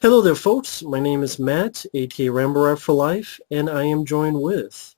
Hello there, folks. My name is Matt, aka Rambo for Life, and I am joined with.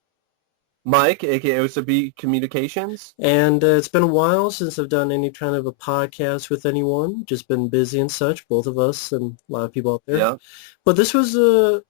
Mike, aka OSB Communications. And it's been a while since I've done any kind of a podcast with anyone. Just been busy and such, both of us and a lot of people out there. Yeah. But this was a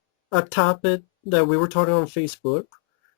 topic that we were talking on Facebook.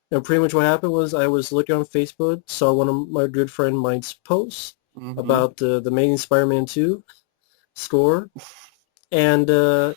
And pretty much what happened was I was looking on Facebook, saw one of my good friend Mike's posts Hmm. about the Amazing Spider-Man 2 store. And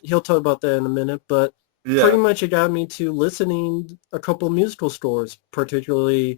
he'll talk about that in a minute, but pretty Yeah. much it got me to listening a couple of musical scores, particularly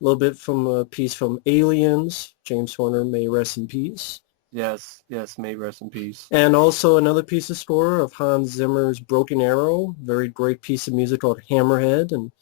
a little bit from a piece from Aliens, James Horner, may rest in peace, Yes. Yes. May rest in peace. and also another piece of score of Hans Zimmer's Broken Arrow, very great piece of music called Hammerhead, and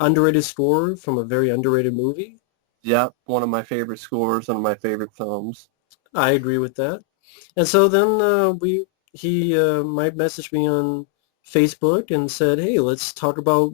underrated score from a very underrated movie. Yeah. One of my favorite scores, one of my favorite films. I agree with that. And so then he might message me on Facebook and said, "Hey, let's talk about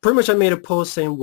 Pretty much, I made a post saying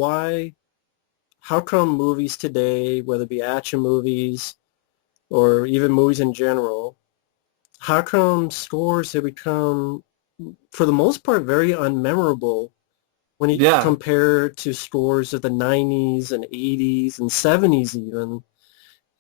how come movies today, whether it be action movies or even movies in general, how come scores have become, for the most part, very unmemorable when you Yeah. compare to scores of the 90s and 80s and 70s even?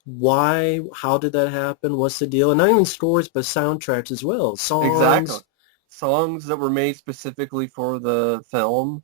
Why? How did that happen? What's the deal? And not even scores, but soundtracks as well. Exactly. Songs. Songs that were made specifically for the film.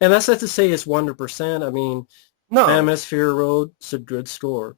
And that's not to say it's 100%. I mean, No. Atmosphere Road is a good score.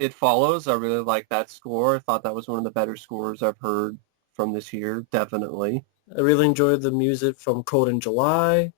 It Follows. I really like that score. I thought that was one of the better scores I've heard from this year. Definitely. I really enjoyed the music from Conan July,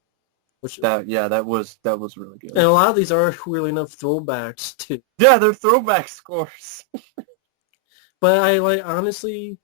which, That was really and good. a lot of these are really enough throwbacks too. Yeah, they're throwback scores. But I like, honestly,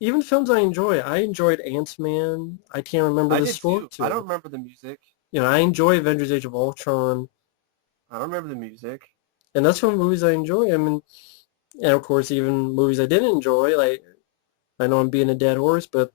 even films I enjoy. I enjoyed Ant-Man. I can't remember I the did score too. I to don't it. remember the music. I enjoy Avengers: Age of Ultron, I don't remember the music. and that's one of the movies I enjoy. I mean, and of course, even movies I didn't enjoy, like I know I'm being a dead horse, but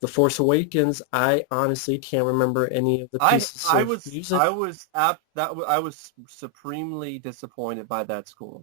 The Force Awakens, I honestly can't remember any of the I pieces I of was music. I was apt that I was supremely disappointed by that score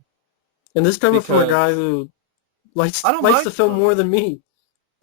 And this coming from a guy because who I don't likes the mind film more Conan. than me,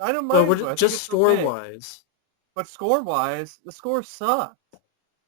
I don't but mind Conan. I think just it's score okay. wise. But score wise, the score sucked.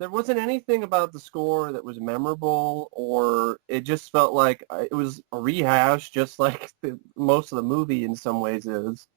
There wasn't anything about the score that was memorable, or it just felt like it was a rehash, just like most of the movie in some ways is.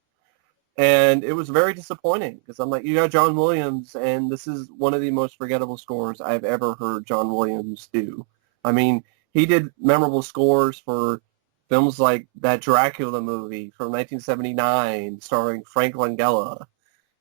And it was very disappointing because I'm like, you got John Williams, and this is one of the most forgettable scores I've ever heard John Williams do. I mean, he did memorable scores for films like that Dracula movie from 1979 starring Frank Langella.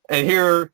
And here,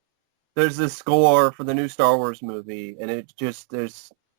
there's this score for the new Star Wars movie, and there's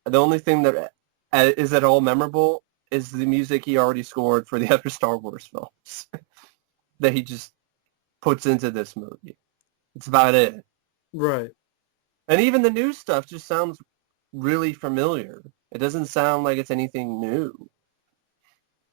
the only thing that is at all memorable is the music he already scored for the other Star Wars films that he just puts into this movie. It's about it. Right. And even the new stuff just sounds really familiar. It doesn't sound like it's anything new.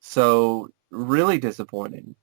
So really disappointing.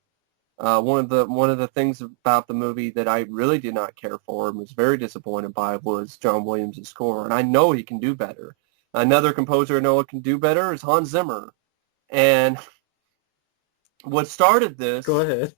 One of the things about the movie that I really did not care for and was very disappointed by was John Williams' score. And I know he can do better. Another composer I know can do better is Hans Zimmer. And what started Go this ahead.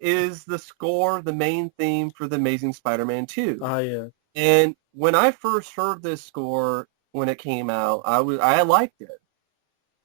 is the score, the main theme for The Amazing Spider-Man 2. Yeah. And when I first heard this score when it came out, I liked it.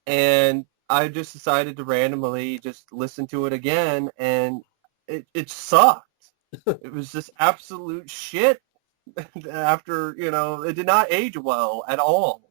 And I just decided to randomly just listen to it again, and it sucked. It was just absolute shit after, it did not age well at all.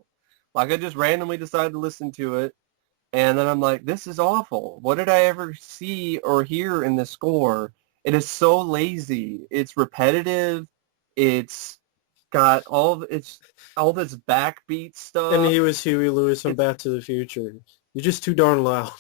Like I just randomly decided to listen to it, and then I'm like, this is awful. What did I ever see or hear in the score? It is so lazy. It's repetitive. It's got all this backbeat And he stuff. was Huey Lewis from It's Back to the Future. You're just too darn loud.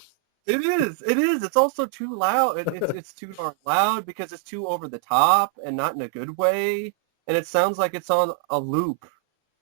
It is. It is. It's also too loud. It's too darn loud because it's too over the top and not in a good way. And it sounds like it's on a loop,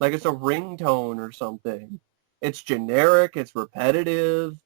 like it's a ringtone or something. It's generic. It's repetitive,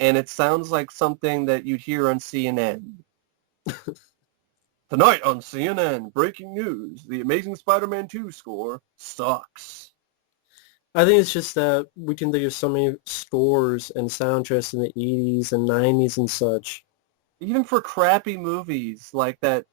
and it sounds like something that you'd hear on CNN. Tonight on CNN, breaking news: The Amazing Spider-Man 2 score sucks. I think it's just that we can think of so many scores and soundtracks in the 80s and 90s and such. even for crappy movies like that.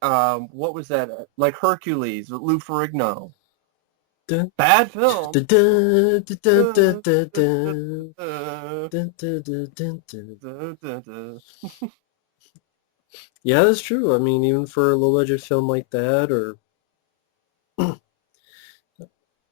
What was that? Like Hercules with Lou Ferrigno. Dun, Bad film. dun, dun, dun, dun, dun, dun, dun. Dun, dun, dun, dun, dun. Yeah, that's true. I mean, even for a low-budget film like that, or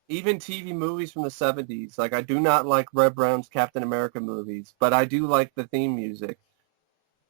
Even TV movies from the 70s. Like, I do not like Red Brown's Captain America movies, but I do like the theme music.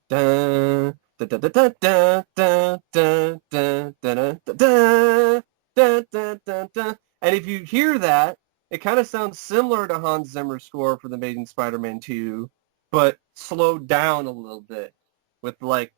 Dun, dun, dun, dun, dun, dun, dun, dun, dun, dun, dun, dun, dun, dun, dun. And if you hear that, it kind of sounds similar to Hans Zimmer's score for The Amazing Spider-Man 2, but slowed down a little bit with like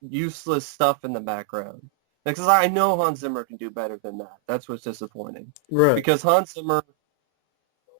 useless stuff in the background. Because I know Hans Zimmer can do better than that. That's what's disappointing. right. Because Hans Zimmer,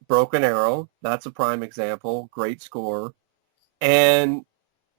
Broken Arrow, that's a prime example, great score. And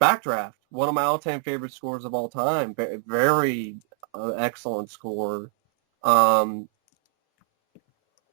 Backdraft, one of my all-time favorite scores of all time. Very excellent score.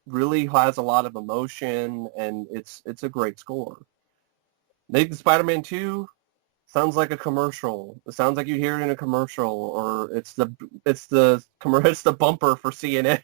Really has a lot of emotion, and it's a great score. Nathan Spider-Man 2 sounds like a commercial. It sounds like you hear it in a commercial, or it's the it's the bumper for CNN.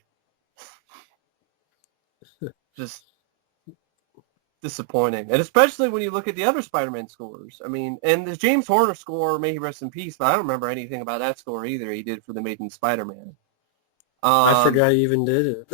Just disappointing, and especially when you look at the other Spider-Man scores. I mean, and the James Horner score, may he rest in peace, but I don't remember anything about that score either. He did for The Amazing Spider-Man. I forgot he even did it,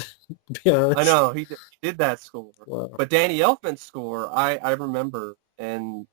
to be honest. I know he did that score, Wow. but Danny Elfman's score, I remember, and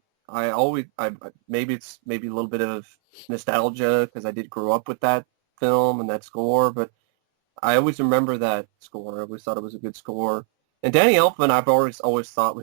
maybe it's a little bit of nostalgia because I did grow up with that film and that score, but I always remember that score. I always thought it was a good score. And Danny Elfman, I've always thought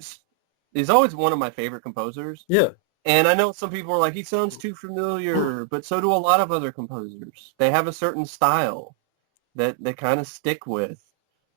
he's always one of my favorite composers. Yeah. And I know some people are like, he sounds too familiar, but so do a lot of other composers. They have a certain style that they kind of stick with.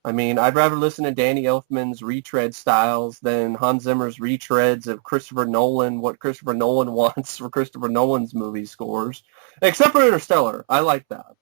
I mean, I'd rather listen to Danny Elfman's retread styles than Hans Zimmer's retreads of Christopher Nolan, what Christopher Nolan wants for Christopher Nolan's movie scores. Except for Interstellar. I like that.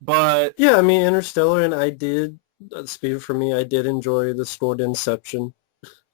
But Yeah, I mean, Interstellar, and I did, speaking for me, I did enjoy the score to Inception.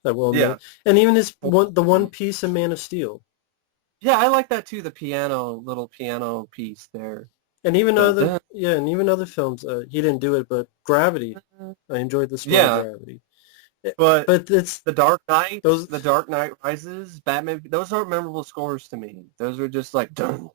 I will admit. yeah. And even the one piece in Man of Steel. Yeah, I like that too, the little piano piece there. And even Dun, dun. other films. He didn't do it, but Gravity. I enjoyed the score Yeah. of Gravity. But it's The Dark Knight, those. The Dark Knight Rises, Batman, those aren't memorable scores to me. Those are just like dun,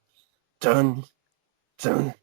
dun, dun,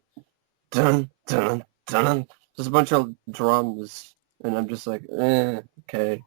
dun, dun, dun. Just a bunch of drums, and I'm just like, okay,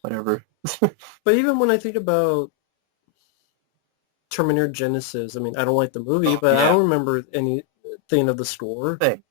whatever. But even when I think about Terminator Genesis, I mean, I don't like the movie, but I don't remember anything of the score. Nothing.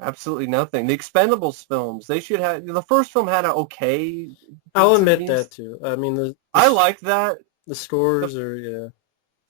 Absolutely nothing. The Expendables films, they should have, the first film had an okay. I'll admit that too. I mean, I like that. The scores are, yeah.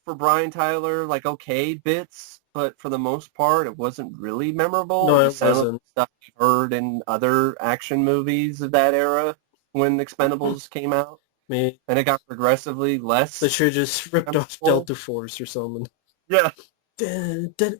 For Brian Tyler, like okay bits, but for the most part, it wasn't really memorable. No, it sounded like wasn't. stuff you've heard in other action movies of that era when Expendables came out. Maybe And it got progressively less. they should have just ripped off Delta Force or something. Yeah.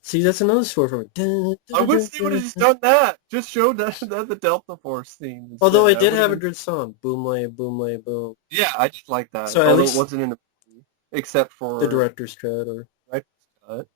See, that's another score from it. I wish they would have just done that. Just showed that the Delta Force theme. Instead. Although I did have a good song, Boom Lay, Boom Lay, Boom. Yeah, I just like that. So at although least it wasn't in the movie, except for the director's cut or director's cut.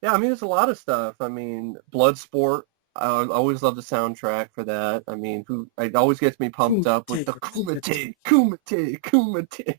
Yeah, I mean, there's a lot of stuff. I mean, Bloodsport. I always love the soundtrack for that. I mean, it always gets me pumped up with the Kumite, Kumite, Kumite.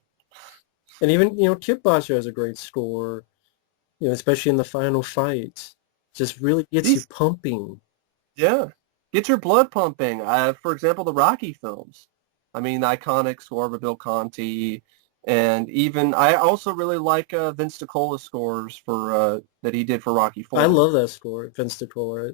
And even, Kid Bosher has a great score, especially in the final fight. Just really gets you pumping. Yeah. Get your blood pumping. For example, the Rocky films. I mean, the iconic score by Bill Conti. And even, I also really like Vince DiCola's scores that he did for Rocky IV. I love that score, Vince DiCola.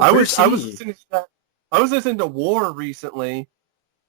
I was listening to that. I was listening to War recently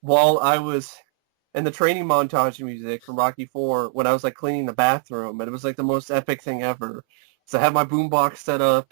while I was in the training montage music from Rocky IV when I was like cleaning the bathroom, and it was like the most epic thing ever. So I had my boombox set up,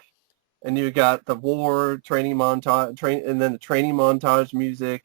and you got the War training montage, and then the training montage music.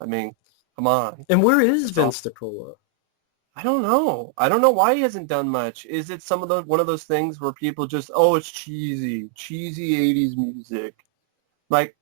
I mean, come on. And where is Vince DiCola? I don't know. I don't know why he hasn't done much. Is it one of those things where people just, it's cheesy 80s music. Like,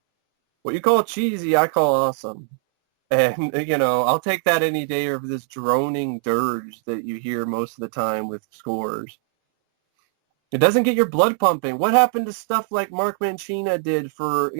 what you call cheesy, I call awesome. And, I'll take that any day over this droning dirge that you hear most of the time with scores. It doesn't get your blood pumping. What happened to stuff like Mark Mancina did for,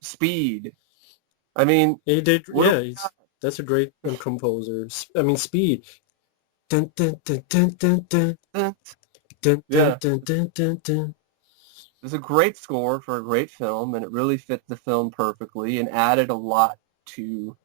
Speed? I mean, He did, what do yeah, that's a great composer. I mean, Speed. Dun, dun, dun, dun, dun, dun, we... dun, dun, Yeah. dun, dun, dun, dun. It was a great score for a great film, and it really fit the film perfectly and added a lot to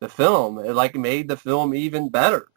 the film. It like made the film even better.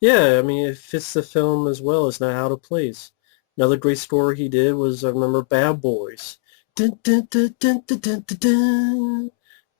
Yeah, I mean, it fits the film as well. It's not out of place. Another great score he did was, I remember, Bad Boys. Dun, dun, dun, dun, dun, dun, dun, dun.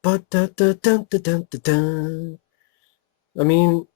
Ba, dun, dun, dun, dun, dun, dun, dun. I mean,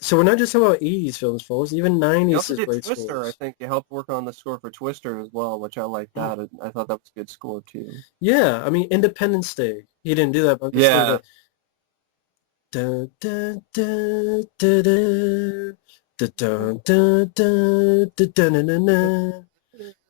so we're not just talking about 80s films, folks. Even He 90s also has did great Twister. I scores. think he helped work on the score for Twister as well, which I like that. I thought that was a good score too. Yeah, I mean, Independence Day. He didn't do that, but I'm just thinking Yeah. like dun dun dun dun dun dun dun dun dun dun dun dun dun.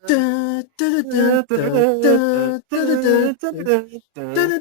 Dun, dun, dun, dun, dun, dun, dun, dun, dun, dun, dun,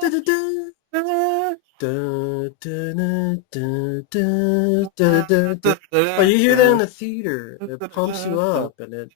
dun, dun, dun. Dun, dun, dun, dun, dun, dun, dun, dun. Oh, you hear that in the theater. It pumps you up, and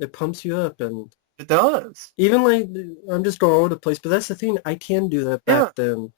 it pumps you up, and It does. even like I'm just going all over the place, but that's the thing. I can do that back Yeah. then.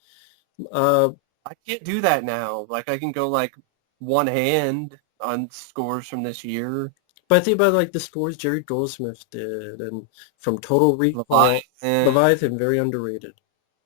Uh, I can't do that now. Like I can go like one hand on scores from this year. but I think about like the scores Jerry Goldsmith did, and from Total Recall, Leviathan, Leviathan, very underrated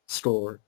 score.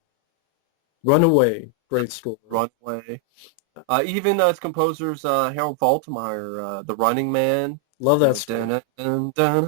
Runaway, great score. Runway. Even its composers, Harold Faltermeyer, The Running Man. Love that score. Dun, dun, dun,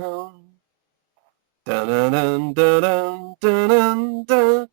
dun, dun, dun, dun, dun, dun,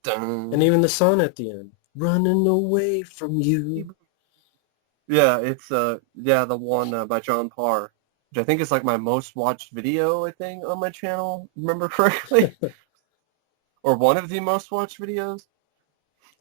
And dun. even the song at the end, running away from you. Yeah, it's the one by John Parr, which I think is like my most watched video, I think, on my channel, remember correctly? Or one of the most watched videos.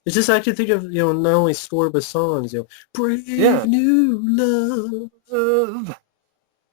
It's just I can think of, not only score but songs, Brave Yeah. New Love. Love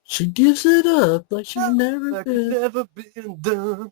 She gives it up like she's never like it's been. never been done.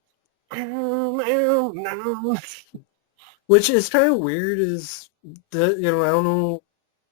Which is kind of weird is that, I don't know,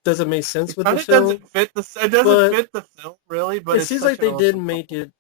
does it make sense It with the kind of film? doesn't fit it doesn't But fit the film really, but it it's seems such like an they did awesome make song.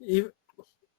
it,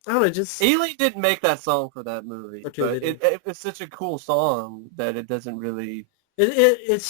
I don't know, just, Ely didn't make that song for that movie, okay, they but did. it's such a cool song that it doesn't really. It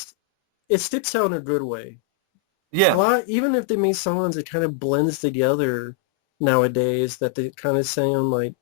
sticks out in a good way. A Yeah, lot, even if they make songs, it kind of blends together nowadays that they kind of sound like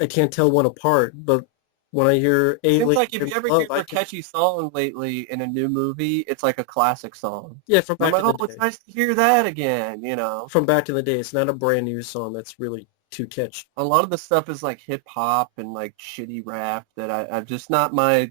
I can't tell one apart. But when I hear seems Alien like if you and ever hear Love, I a can, catchy song lately in a new movie, it's like a classic song. yeah, from And I'm back like, in the oh, it's day. nice to hear that again. From back in the day, it's not a brand new song that's really too catchy. A lot of the stuff is like hip hop and like shitty rap that I'm just not my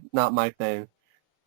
thing.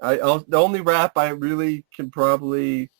The only rap I really can probably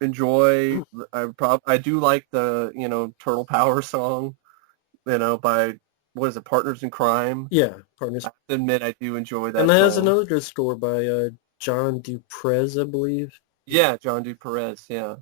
enjoy. I do like the Turtle Power song. By what is it, Partners in Crime. Yeah, partners. I have to admit I do enjoy And that there's song. another good score by John Duprez, I believe. Yeah, John D. Perez. Yeah.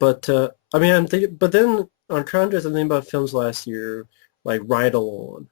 But I mean, I'm thinking. But then on contrast, I'm thinking about films last year like Ride Along.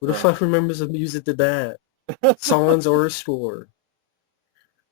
Who the Yeah. fuck remembers the music to that? Songs or a score?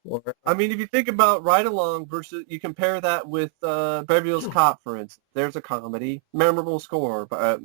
Or, I mean, if you think about Ride Along versus, you compare that with Beverly Hills Cop, for instance. There's a comedy, memorable score by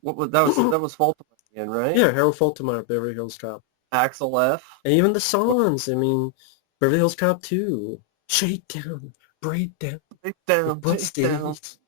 what was that was Faltermeyer again, right? yeah, Harold Faltermeyer, Beverly Hills Cop. Axel F. And even the songs, I mean, Beverly Hills Cop 2, Shake Down, Break Down, Take your down, butt take down. stays.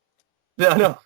Yeah, I know.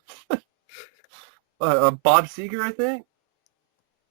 Bob Seger, I think.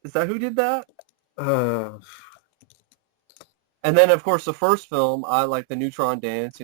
Is that who did that? Uh, And then, of course, the first film, I like the Neutron Dance,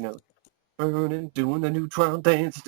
burning, doing the Neutron Dance.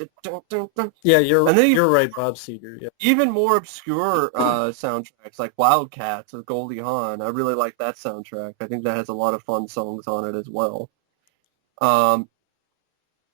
yeah, And then you're right, Bob Seger. Yeah, even more obscure soundtracks like Wildcats with Goldie Hawn. I really like that soundtrack. I think that has a lot of fun songs on it as well.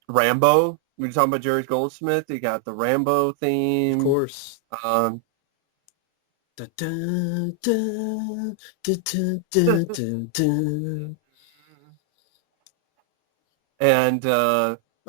Rambo. We were talking about Jerry Goldsmith. You got the Rambo of theme. course. Um, Da, da, da, da, da, da, da, da. and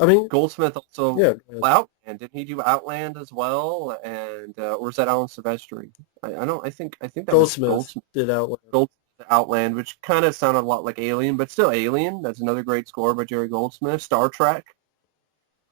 I mean, Goldsmith also yeah, Outland. Didn't he do Outland as well? And or is that Alan Silvestri? I don't. I think that was Goldsmith Goldsmith. did Outland. Goldsmith Outland, which kind of sounded a lot like Alien, but still Alien. That's another great score by Jerry Goldsmith. Star Trek.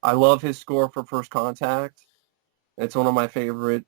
I love his score for First Contact. It's one of my favorite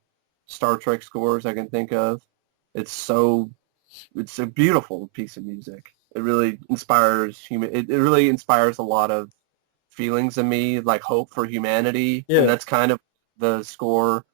Star Trek scores I can think of. It's a beautiful piece of music. It really inspires it really inspires a lot of feelings in me, like hope for humanity, and Yeah. that's kind of the score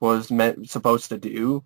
was supposed to do.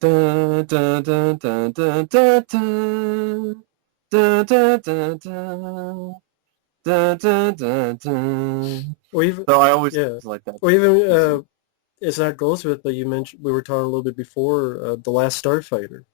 Dun, dun, dun, dun, dun, dun, dun. Dun, dun, dun, dun. Dun, dun, dun, dun. Or even, So I always yeah. like that Or even, piece of it's not Goldsmith, but you mentioned, we were talking a little bit before, The Last Starfighter.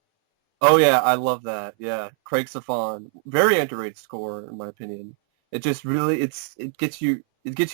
Oh yeah, I love that. Yeah, Craig Safan, very underrated score in my opinion. It just really it gets you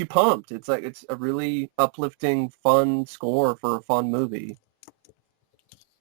pumped. It's like it's a really uplifting, fun score for a fun movie.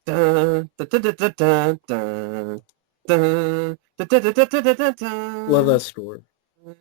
Dun, dun, dun, dun, dun, dun, dun, dun, dun, dun, dun, dun, dun, dun, Love that dun. score. Dun,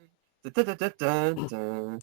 dun, dun, dun, dun, dun.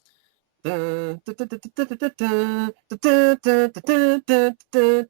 Dun, dun, dun, dun, dun, dun, dun, dun, dun, dun, dun, dun,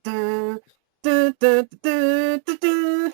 dun, dun, dun, dun, dun, dun.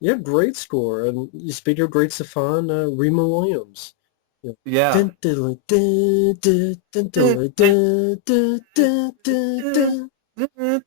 Yeah, great score. And you speak of great Stefan, Remo Williams. You know, Yeah. dun, dun, dun, dun, dun, dun, dun, dun, dun, dun, dun.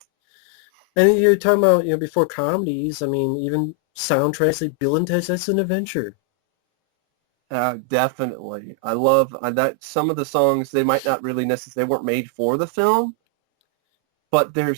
And you're talking about, before comedies, I mean, even soundtracks like Bill and Ted's Excellent Adventure. Definitely. I love that some of the songs they might not really necessarily they weren't made for the film, but they're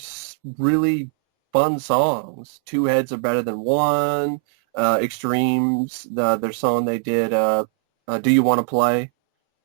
really fun songs. Two Heads Are Better Than One, Extremes, their song they did, Do You Want to Play?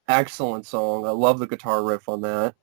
Excellent song. I love the guitar riff on that.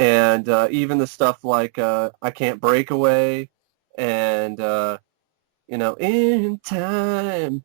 And even the stuff like I Can't Break Away and, In Time,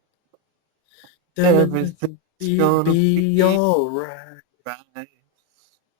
Then everything's gonna be be all right right.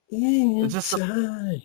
It's just a inside.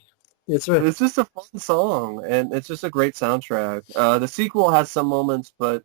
That's right. It's just a fun song, and it's just a great soundtrack. The sequel has some moments, but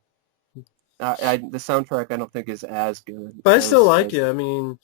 the soundtrack I don't think is as good But I still like as. it. I mean,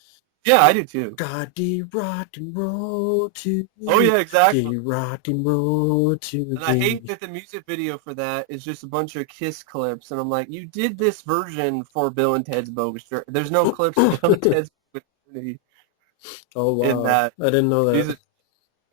Yeah, I do too. God, de rock and roll to Oh me, yeah, exactly. de rock and roll to And I hate me. that the music video for that is just a bunch of Kiss clips, and I'm like, you did this version for Bill and Ted's Bogus Journey. There's no clips of Bill and Ted's Bogus Journey Oh in wow, that. I didn't know that. Music.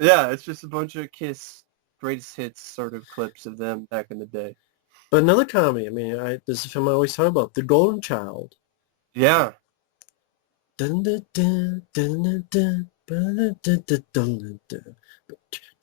Yeah, it's just a bunch of Kiss greatest hits sort of clips of them back in the day. But another comedy. I mean, this is a film I always talk about, The Golden Child. Yeah. Dun, dun, dun, dun, dun, dun, dun, dun, dun, dun,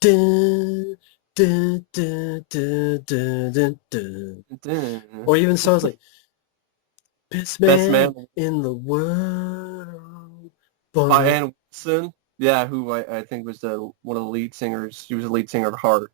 dun, dun, dun, dun, dun, dun, dun, dun. Or even songs like Best Best Man Man in the World. by Boing. Ann Wilson. Yeah, who I think was one of the lead singers. She was the lead singer of Heart.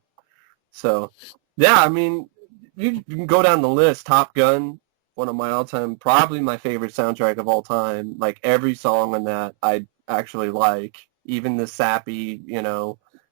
So, yeah, I mean, you can go down the list. Top Gun, one of my all-time, probably my favorite soundtrack of all time. Like every song on that, I actually like. Even the sappy,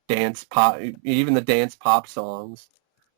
dance pop, even the dance pop songs.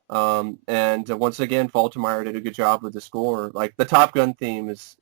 And once again, Faltermeyer did a good job with the score. Like the Top Gun theme is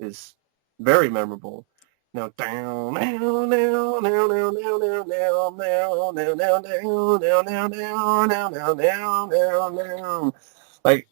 very memorable. Now down now now now now now now now now now now now now now now now now. Like,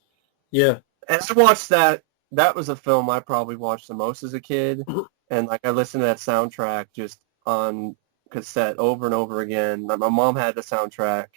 Yeah. as I watched that, that was a film I probably watched the most as a kid, and like I listened to that soundtrack just on cassette over and over again. Like my mom had the soundtrack,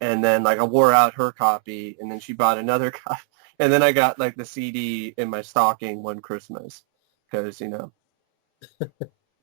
and then like I wore out her copy, and then she bought another copy, and then I got like the CD in my stocking one Christmas, because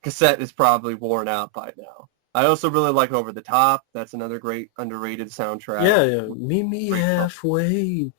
cassette is probably worn out by now. I also really like Over the Top. That's another great underrated soundtrack. Yeah, yeah. Meet me Great song. halfway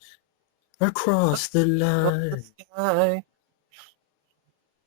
across the Up the line. sky,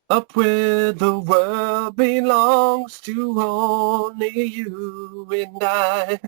up where the world belongs to only you and I.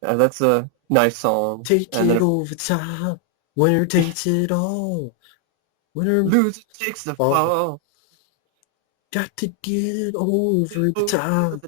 That's a nice song. Take And it then over top. Winner takes it all. Winner loser takes the fall. fall. Got to get it over the top.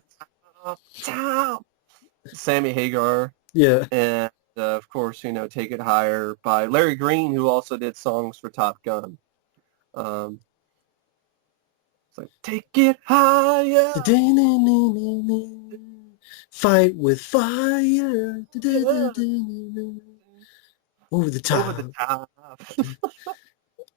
Top. Sammy Hagar. Yeah. And of course, Take It Higher by Larry Green, who also did songs for Top Gun. So like, take it higher. Fight with fire. Over the top. Over the top.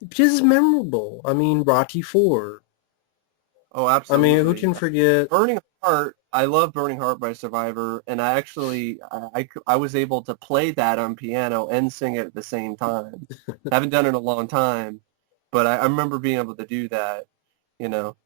This is memorable. I mean, Rocky 4. Oh, I mean, who absolutely. can forget? Burning Heart. I love Burning Heart by Survivor, and I actually I was able to play that on piano and sing it at the same time. I haven't done it in a long time, but I remember being able to do that. You know.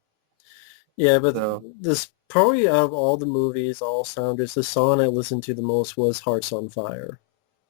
Yeah, but So this probably of all the movies, all sounders, the song I listened to the most was Hearts on Fire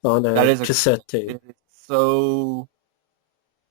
on that a is cassette tape. it is so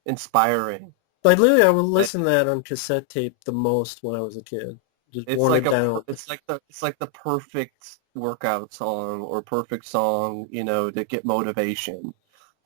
inspiring. Like literally, I would listen to that on cassette tape the most when I was a kid. Just It's worn like it down. it's like the perfect workout song or perfect song, you know, to get motivation.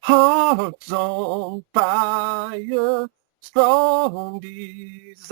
Hearts on fire, strong desire.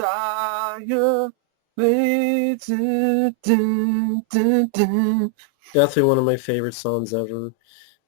Definitely one of my favorite songs ever.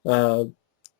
Uh,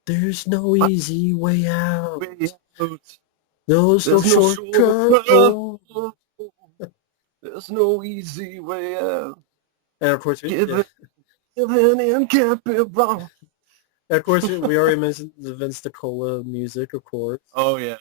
There's no easy way out. There's no There's no shortcut shortcut. home. There's no easy way out. And of course, Giving and can't be wrong. of course, we already mentioned the Vince DiCola music, of course. Oh yeah,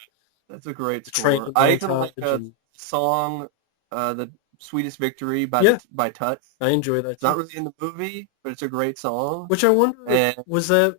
that's a great The score. train I even montage like a and song, "The Sweetest Victory" yeah, by Tut. I enjoy that It's not too. really in the movie, but it's a great song. Which I wonder, And was it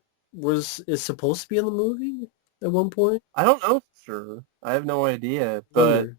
supposed to be in the movie at one point? I don't know for sure. I have no idea, I but wonder.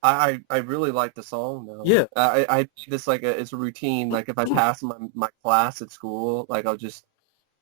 I really like the song though. Yeah. I do this like it's a routine. Like if I pass my class at school, like I'll just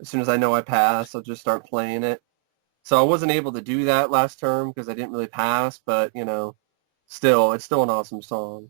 as soon as I know I passed, I'll just start playing it. So I wasn't able to do that last term because I didn't really pass, but you know, still it's still an awesome song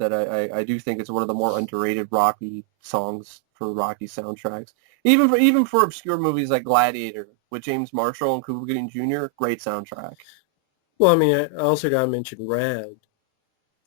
that I do think it's one of the more underrated Rocky songs for Rocky soundtracks. Even for obscure movies like Gladiator with James Marshall and Cuba Gooding Jr., great soundtrack. Well, I mean, I also gotta mention Rad.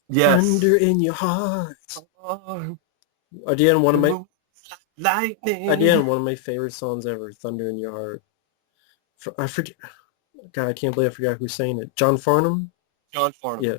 Yes. Thunder in your heart. Oh, Again, one of my lightning. favorite songs ever. Thunder in your heart. I forget. God, I can't believe I forgot who sang it. John Farnham. John Farnham. Yeah.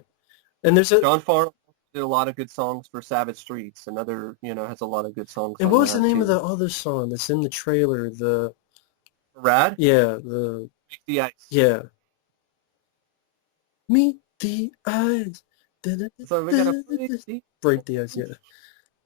And there's a. John Farnham did a lot of good songs for Savage Streets. Another, you know, has a lot of good songs And on what was the that name too. of the other song that's in the trailer? Rad? Yeah, the Break the Ice. yeah. Meet the eyes. So we gotta Break the ice. Yeah.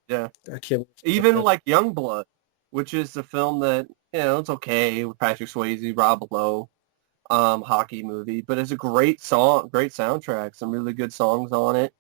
Yeah. I can't. Even like Youngblood, which is a film that, you know, it's okay with Patrick Swayze, Rob Lowe, hockey movie, but it's a great song, great soundtrack, some really good songs on it.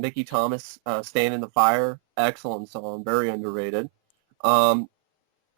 Mickey Thomas, Stand in the Fire, excellent song, very underrated.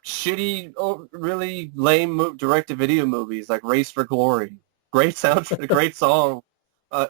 Shitty, really lame direct-to-video movies like Race for Glory, great soundtrack, great song.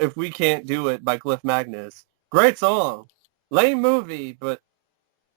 If We Can't Do It by Cliff Magnus, great song. Lame movie, but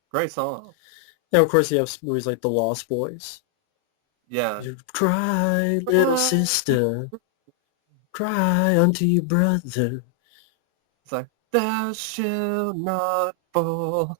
great song. Now, of course, you have movies like The Lost Boys. Yeah. Cry, little sister, cry unto your brother. It's like, thou shalt not fall.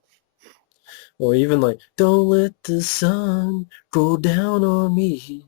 Or even like, don't let the sun go down on me.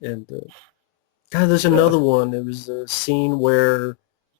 And God, there's another one. There was a scene where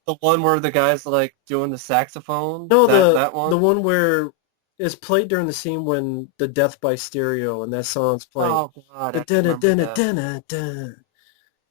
The one where the guy's like doing the saxophone? no, That one? the one where it's played during the scene when the Death by Stereo and that song's playing. Oh God, I remember that.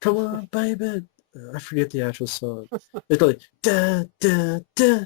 Come on, baby. I forget the actual song. It's like da da da.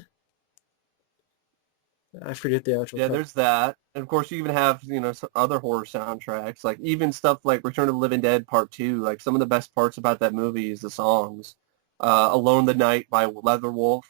I forget the actual. Yeah, title. there's that. And of course, you even have, you know, some other horror soundtracks, like even stuff like Return of the Living Dead Part 2. Like some of the best parts about that movie is the songs. Alone the Night by Leatherwolf,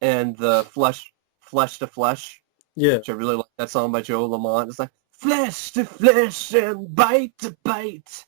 and the Flesh to Flesh, Yeah. which I really like that song by Joe Lamont. It's like, flesh to flesh and bite to bite.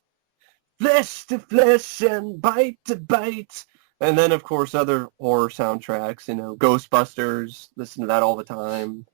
Flesh to flesh and bite to bite. And then, of course, other horror soundtracks, you know, Ghostbusters, listen to that all the time.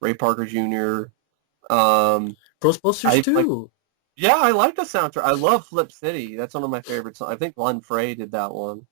Ray Parker Jr. Ghostbusters 2. Yeah, I like the soundtrack. I love Flip City. That's one of my favorite songs. I think Glenn Frey did that one.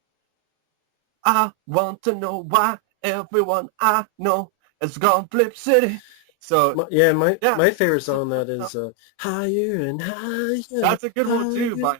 I want to know why everyone I know has gone Flip City. So My favorite song on that is Higher and Higher. That's a good one too by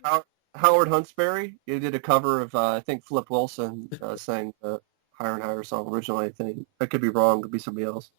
Howard Huntsberry. He did a cover of I think Flip Wilson sang the Higher and Higher song originally. I think I could be wrong. Could be somebody else.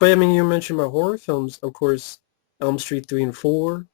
But I mean, you mentioned about horror films, of course. Elm Street 3 and 4,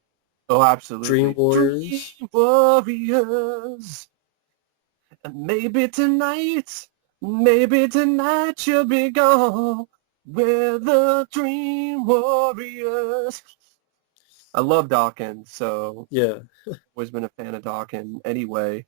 Oh, Dream absolutely. Dream Warriors. Warriors. And maybe tonight you'll be gone. We're the Dream Warriors. I love Dawkins, so Yeah. always been a fan of Dawkins anyway.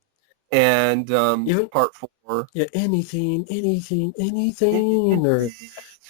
And Even part 4. yeah, anything,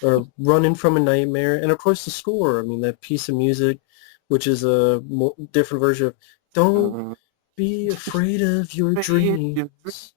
or Running from a Nightmare, and of course the score. I mean, that piece of music, which is a more different version of "Don't Uh, Be Afraid of Your Radio Dreams,"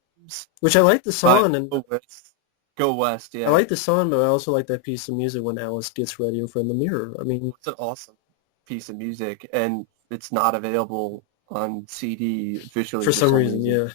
which I like the by song, and Go West. Go West, I yeah. like the song, but I also like that piece of music when Alice gets ready in front of the mirror. I mean, It's an awesome piece of music, and it's not available on CD officially for some reason, yeah,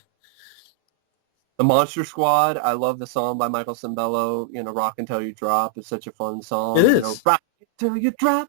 The Monster Squad, I love the song by Michael Cimbello. Rock Until You Drop is such a fun it song. is. Rock until you drop,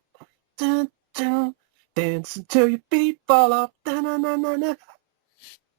dun, dun, dance until your feet fall off, dun, dun, dun, dun, dun.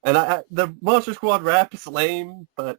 And the Monster Squad rap is lame, but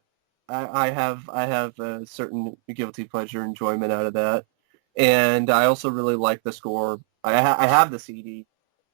I have a certain guilty pleasure enjoyment out of that. And I also really like the score. I have the CD.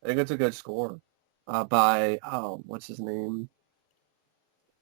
I think it's a good score by, what's his name?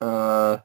Kind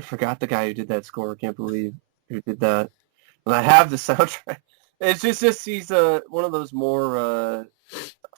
of forgot the guy who did that score. I can't believe who did that. And I have the soundtrack. It's just he's one of those more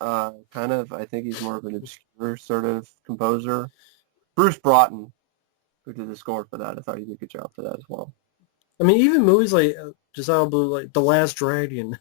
kind of, I think he's more of an obscure sort of composer. Bruce Broughton, who did the score for that. I thought he did a good job for that as well. I mean, even movies like Josiah Blue, like The Last Dragon.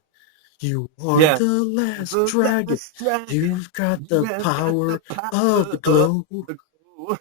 You are Yeah. the last The dragon. last dragon. You've got the power power of the glow. the glow.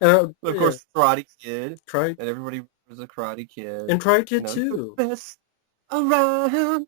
Of Of course, Karate Kid. Try And everybody was a Karate Kid. and Karate Kid You're too. the best around.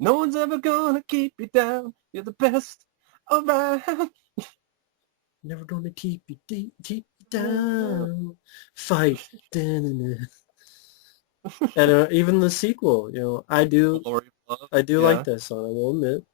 No one's ever gonna keep you down. You're the best around. Never gonna keep you down. Fight. And even the sequel, I do Glory of Love. like that song. I will admit.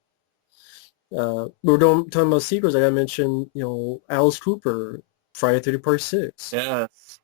We're talking about sequels. I gotta mention, Alice Cooper, Friday 30 Part 6. Yes.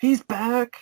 He's back.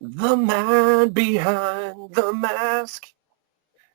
The man behind the mask.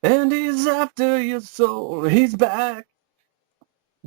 And he's after your soul. He's back.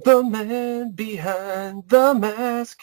The man behind the mask.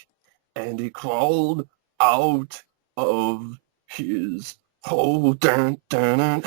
And he crawled out of his hole. Dun, dun, dun.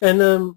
And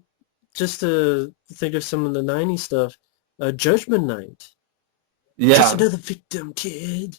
just to think of some of the 90s stuff, Judgment Night. Yeah. Just another victim, kid.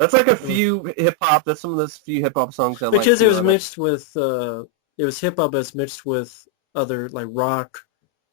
That's like a few hip-hop. That's some of those few hip-hop songs I like. Because it was mixed with, it was hip-hop that's mixed with other, like, rock,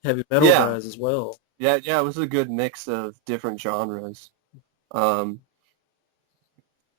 heavy metal guys as well. Yeah, it was a good mix of different genres.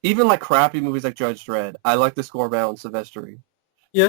Even like crappy movies like Judge Dredd, I like the score by Sylvester. Yeah.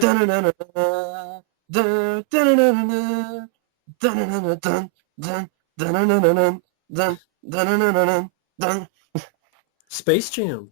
Space Jam.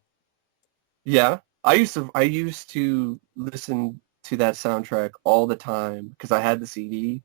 Yeah, I used to listen to that soundtrack all the time because I had the CD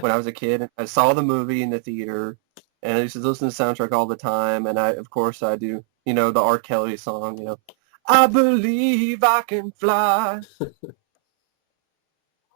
when I was a kid. I saw the movie in the theater, and I used to listen to the soundtrack all the time. And of course, I do, the R. Kelly song, I believe I can fly.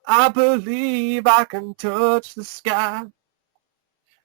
I believe I can touch the sky.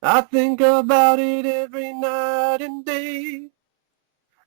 I think about it every night and day.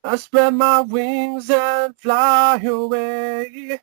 I spread my wings and fly away.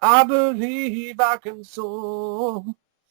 I believe I can soar.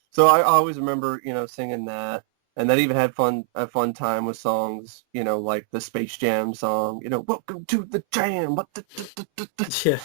So I always remember, singing that. And that even had a fun time with songs, like the Space Jam song, welcome to the jam. Yeah.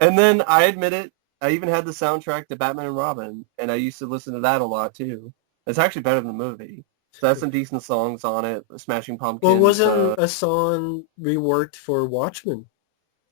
And then I admit it, I even had the soundtrack to Batman and Robin, and I used to listen to that a lot too. It's actually better than the movie. So that's some decent songs on it. Smashing Pumpkins. Well, wasn't a song reworked for Watchmen?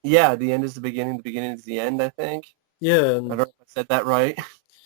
Yeah, the end is the beginning is the end, I think. Yeah. I don't know if I said that right,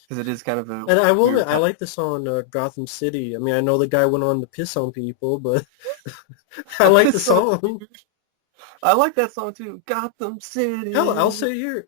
because it is kind of a... And I will admit, I like the song Gotham City. I mean, I know the guy went on to piss on people, but I like the song. I like that song too. Gotham City. Hell, I'll say here,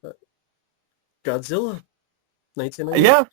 Godzilla, 1990. Yeah.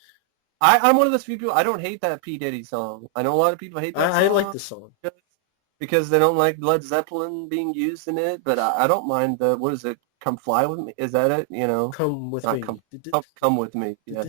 I'm one of those few people. I don't hate that P Diddy song. I know a lot of people hate that I like song the song. because they don't like Led Zeppelin being used in it. But I don't mind the what is it? Come fly with me. Is that it? You know, Come with not me. come with me. Yeah.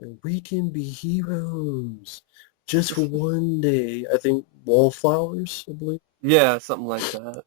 And we can be heroes just for one day. I think Wallflowers, I believe. Yeah, something like that.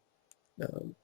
Um,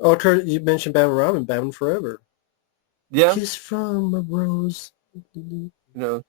oh, Kurt, you mentioned Batman Robin, Batman Forever. Yeah, Kiss from a rose. you know.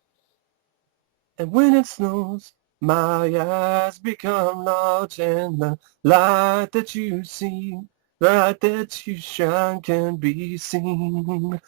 And when it snows, my eyes become large, and the light that you see, light that you shine can be seen.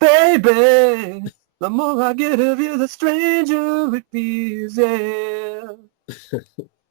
Baby, the more I get of you, the stranger it feels, yeah.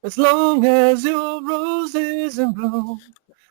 As long as your rose is in bloom,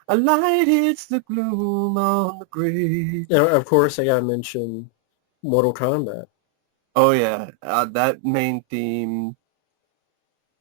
a light hits the gloom on the grave. And of course, I gotta mention Mortal Kombat. Oh yeah, that main theme,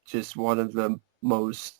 just one of the most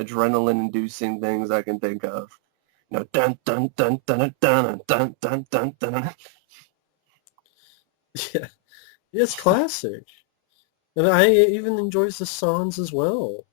adrenaline-inducing things I can think of. You know, dun dun dun dun dun dun dun dun dun. Yeah, it's classic. And I even enjoys the songs as well.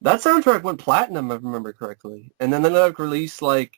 That soundtrack went platinum, if I remember correctly. And then they like released like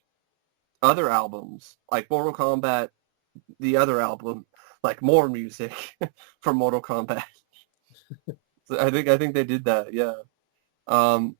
other albums, like Mortal Kombat, the other album, like more music from Mortal Kombat. So I think they did that, yeah. Um,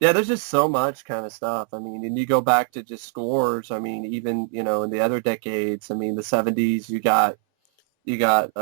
yeah, there's just so much kind of stuff. I mean, and you go back to just scores. I mean, even in the other decades. I mean, the '70s, you got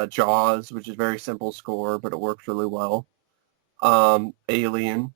Jaws, which is a very simple score, but it works really well. Alien,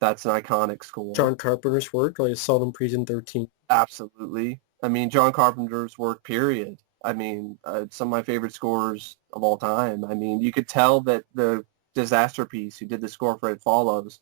that's an iconic score. John Carpenter's work, like I saw him Prison 13. Absolutely. I mean, John Carpenter's work, period. I mean, some of my favorite scores of all time. I mean, you could tell that the Disaster Piece, who did the score for It Follows,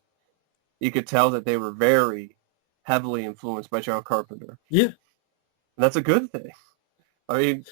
you could tell that they were very heavily influenced by John Carpenter. Yeah. And that's a good thing. I mean,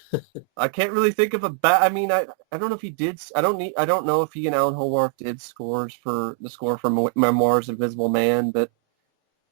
I can't really think of a bad. I mean, I don't know if he did. I don't know if he and Alan Howarth did scores for the score for Memoirs of Invisible Man, but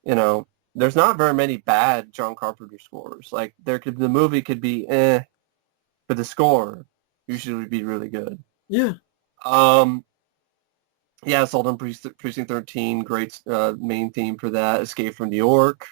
you know, there's not very many bad John Carpenter scores. Like the movie could be but the score usually would be really good. Yeah. Um, yeah, Assault Precinct 13, great main theme for that. Escape from New York,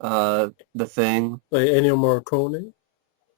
The Thing. Like Ennio Morricone.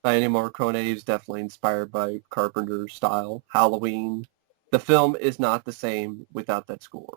Ennio Morricone is definitely inspired by Carpenter's style. Halloween. The film is not the same without that score.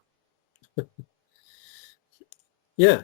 Yeah.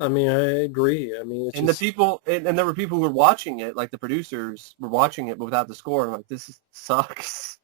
I mean, I agree. I mean, it's And just... and there were people who were watching it, like the producers were watching it, but without the score. And I'm like, sucks.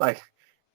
Like,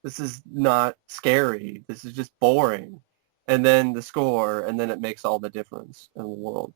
this is not scary. This is just boring. And then the score, and then it makes all the difference in the world.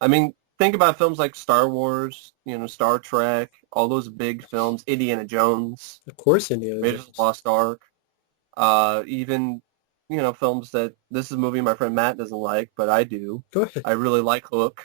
I mean, think about films like Star Wars, Star Trek, all those big films, Indiana Jones, Of course, Indiana Raiders of Jones. the Lost Ark, even, films that this is a movie my friend Matt doesn't like, but I do. Go ahead. I really like Hook,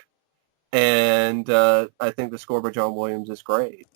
and I think the score by John Williams is great.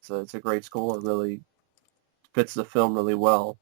So it's a great score, really fits the film really well.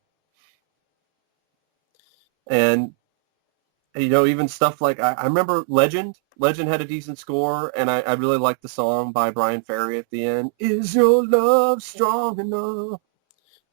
And even stuff like I remember Legend. Legend had a decent score, and I really liked the song by Brian Ferry at the end. Is your love strong enough?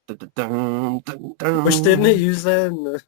Dun, dun, dun, Which didn't they dun. use that in the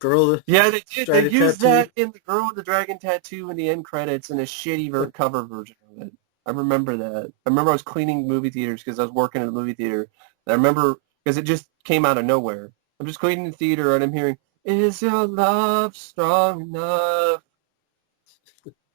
Girl Yeah, they did. They Dragon used Tattoo? that in The Girl with the Dragon Tattoo in the end credits in a shitty cover version of it. I remember that. I remember I was cleaning movie theaters because I was working in a movie theater. And I remember because it just came out of nowhere. I'm just cleaning the theater and I'm hearing, "Is your love strong enough?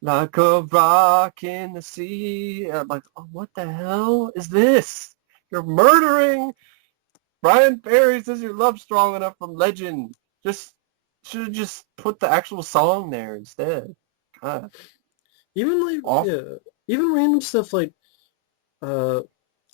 Like a rock in the sea." And I'm like, oh, what the hell is this? You're murdering Brian Ferry. Says your love strong enough from Legend. Just should have just put the actual song there instead. God, Even like, awful. yeah, even random stuff like, I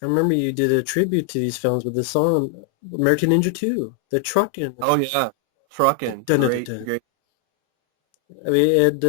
remember you did a tribute to these films with the song American Ninja 2, the truck in Oh yeah, trucking, dun, dun, dun, great, dun. great. I mean,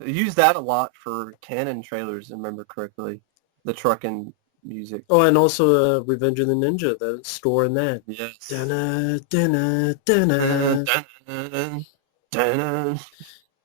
They use that a lot for Canon trailers, if I remember correctly. The trucking music. oh, and also Revenge of the Ninja, the score in that. Yes. Dun, dun, dun, dun. Dun, dun, dun, dun.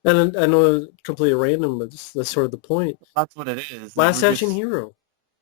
And I know it's completely random, but that's sort of the point. That's what it is. Last We're Action just Hero.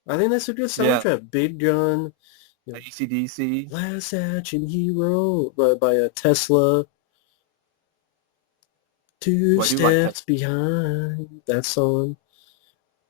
I think that's a good yeah, soundtrack. Big Gun, you know, AC/DC. Last Action Hero by Tesla. Two Well, I do like that. steps behind that song.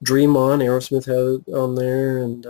Dream On, Aerosmith had it on there, and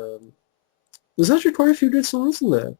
there's actually quite a few good songs in that.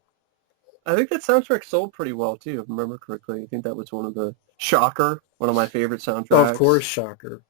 I think that soundtrack sold pretty well too, if I remember correctly. I think that was one of the Shocker, one of my favorite Oh, of course, soundtracks. Shocker.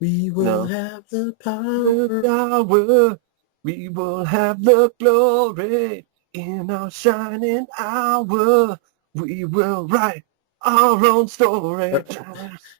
We You will know, have the the power. power, we will have the glory in our shining hour. We will write our own story.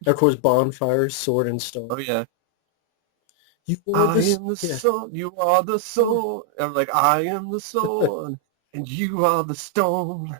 Of course, Bonfire, Sword and Oh Stone. yeah. You are I the am the yeah. sun, you are the soul. I'm like, I am the sword, and you are the stone.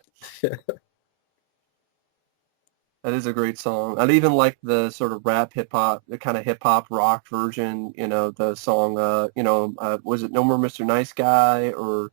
That is a great song. I even like the sort of rap hip hop, the kind of hip hop rock version, the song, was it No More Mr. Nice Guy or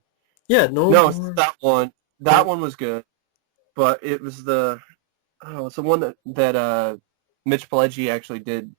Yeah, no no, it's more. that one. That one was good, but it was it's the one that Mitch Pileggi actually did.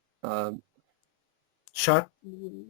Shot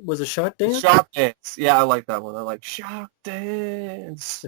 was a shot dance? Shock Dance. Yeah, I like that one. I like Shock Dance.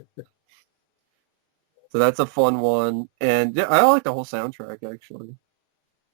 So that's a fun one. And yeah, I like the whole soundtrack actually.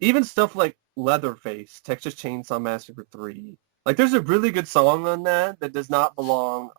Even stuff like Leatherface, Texas Chainsaw Massacre 3. Like there's a really good song on that does not belong.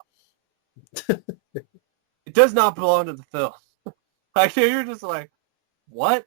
It does not belong to the film. Like you're just like, what?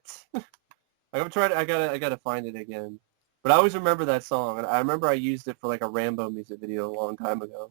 I'm trying to, I gotta find it again. But I always remember that song, and I remember I used it for like a Rambo music video a long time ago.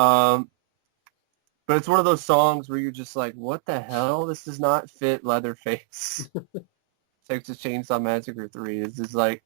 Um, but it's one of those songs where you're just like, what the hell? This does not fit Leatherface. Texas Chainsaw Massacre 3. This is like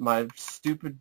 my stupid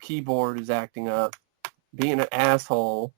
keyboard is acting up, being an asshole.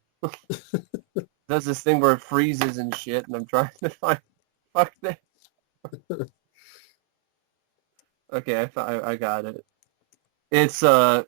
Does this thing where it freezes and shit, and I'm trying to find fuck that. Okay, I got it. It's the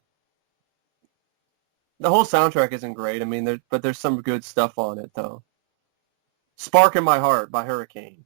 whole soundtrack isn't great. I mean, but there's some good stuff on it though. "Spark in My Heart" by Hurricane,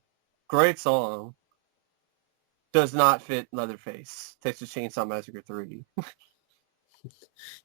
great song. Does not fit Leatherface. Texas Chainsaw Massacre 3.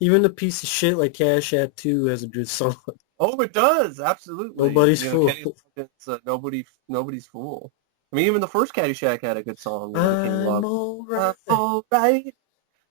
Even a piece of shit like Cash App 2 has a good song. Oh, it does absolutely. Nobody's fool. Kenny Loggins, nobody's fool. I mean, even the first Caddyshack had a good song with Kenny I'm Loggins. alright. I'm alright.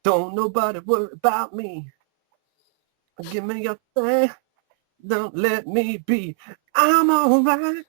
Don't nobody worry about me. Give me your thing. Don't let me be. I'm alright.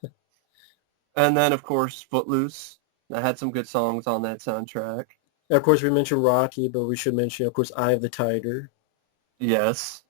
And then, of course, Footloose. I had some good songs on that soundtrack. Of course, we mentioned Rocky, but we should mention, of course, Eye of the Tiger. Yes.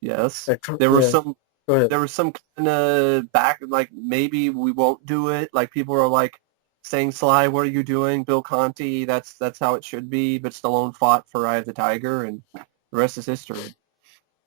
Yes. There were Yeah, some go ahead. there was some kind of back, like maybe we won't do it. Like people are like saying, Sly, what are you doing? Bill Conti, that's how it should be. But Stallone fought for Eye of the Tiger, and the rest is history.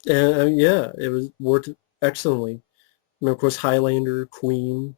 And yeah, it worked excellently. And of course, Highlander, Queen,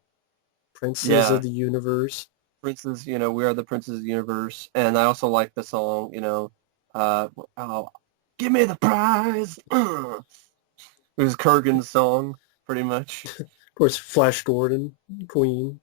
Princes of Yeah, the Universe. Princes, we are the princes of the universe. And I also like the song, oh, give me the prize. It was Kurgan's song, pretty much. Of course, Flash Gordon, Queen.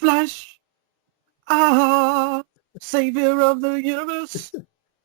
Flash, savior of the universe.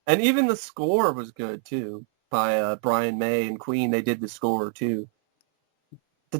And even the score was good too, by Brian May and Queen. They did the score too. Yeah,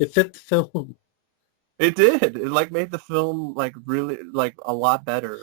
it fit the film. It did. It like made the film like really like a lot better.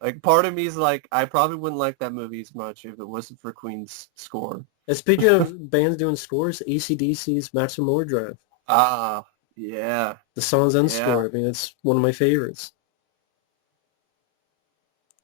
Like part of me is like I probably wouldn't like that movie as much if it wasn't for Queen's score. And speaking of bands doing scores, AC/DC's Maximum Overdrive. Ah, yeah, The Sans End yeah. score. I mean, it's one of my favorites.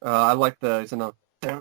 I like the I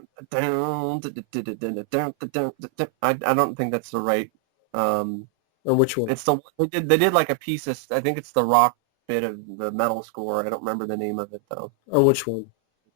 don't think that's the right. On which one? It's they did like a piece of, I think it's the rock bit of the metal score. I don't remember the name of it though. On which one?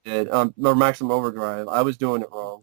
Or Maximum Overdrive. I was doing it wrong.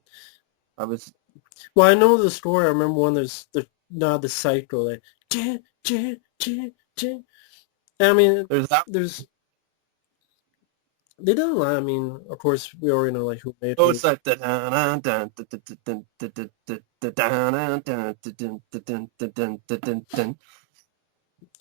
I was. Well, I know the score. I remember when there's not the cycle like jin, jin, jin, jin. I mean, There's that. there's They done a lot. I mean, of course, we already know like who made Oh, who. it's like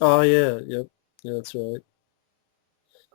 Oh yeah, yep, yeah, that's right.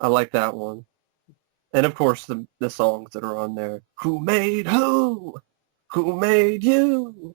I like that one. And of course the songs that are on there. Who made who? Who made you?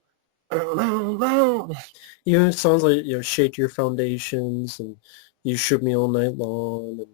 Even songs like "Shake Your Foundations" and "You Shook Me All Night Long." And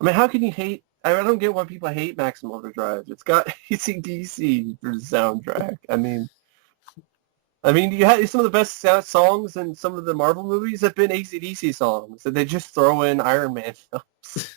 I mean, how can you hate? I don't get why people hate Maximum Overdrive. It's got AC/DC for the soundtrack. I mean, you had some of the best songs in some of the Marvel movies have been AC/DC songs, and they just throw in Iron Man films.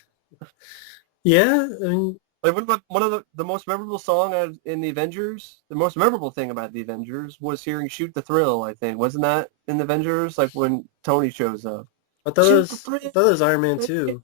yeah, I mean, Like one of the most memorable song in the Avengers? The most memorable thing about the Avengers was hearing "Shoot the Thrill." I think wasn't that in the Avengers? Like when Tony shows up, "Shoot the I Thrill." thought it was Iron Man 2.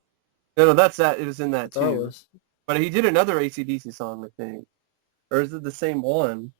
No, that's that. It was in I that thought it too. was. But he did another AC/DC song, I think, or is it the same one?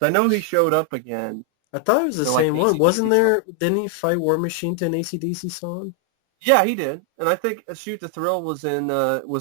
I know he showed up again. I thought it was the So like same the one. Wasn't AC/DC song. there? Didn't he fight War Machine to an AC/DC song? Yeah, he did, and I think "Shoot the Thrill" was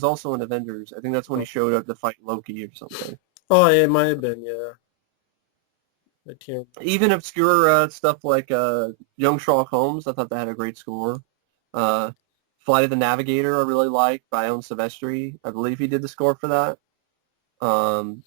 also in Avengers. I think that's when he Oh, showed up to fight Loki or something. oh yeah, it might have been. Yeah, I can't. Even obscure stuff like Young Sherlock Holmes, I thought that had a great score. Uh, Flight of the Navigator, I really liked by Alan Silvestri. I believe he did the score for that. Um,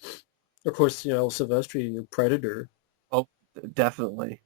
Of course, Silvestri, Predator. oh, definitely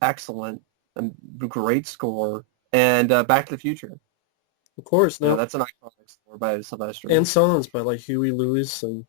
excellent and great score. And Back to the Future. Of course, You know, now that's an iconic score by and Silvestri. songs by like Huey Lewis and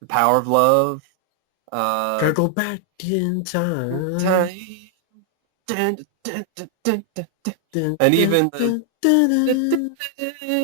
The Power of Love. "Gotta Uh, Go Back in Time." Time. Dun, dun, dun, dun, dun, dun. Dun, And dun, even dun, dun,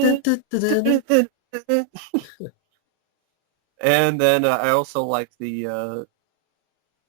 dun, dun, dun, dun. and then I also like the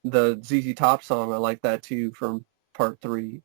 ZZ Top song. I like that too from Part 3,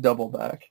Double Back.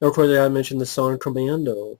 Of course, I mentioned the song "Commando."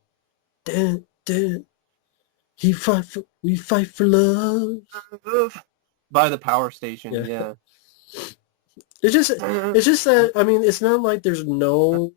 Dun, dun. We fight for love. By the Power Station, Yeah. yeah. It's just that I mean it's not like there's no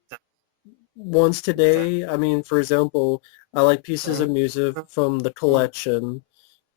ones today. I mean, for example, I like pieces of music from the collection,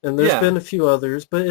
and there's Yeah, been a few others, but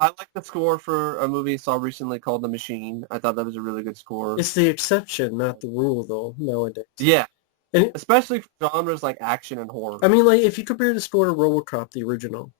I like the score for a movie I saw recently called The Machine. I thought that was a really good score. it's the exception, not the rule, though nowadays. Yeah, And especially for genres like action and I horror. mean, like if you compare the score to RoboCop, the original,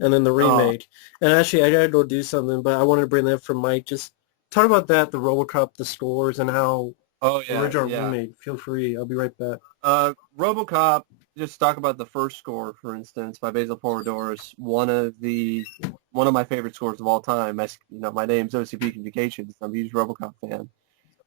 and then the Oh, remake, and actually I gotta go do something, but I wanted to bring that up from Mike. Just talk about that, the RoboCop, the scores, and how oh the yeah, original yeah. remake. Feel free. I'll be right back. RoboCop. Just talk about the first score, for instance, by Basil Poledouris. One of my favorite scores of all time. My name's OCP Communications. I'm a huge RoboCop fan.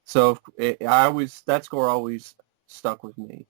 So that score always stuck with me.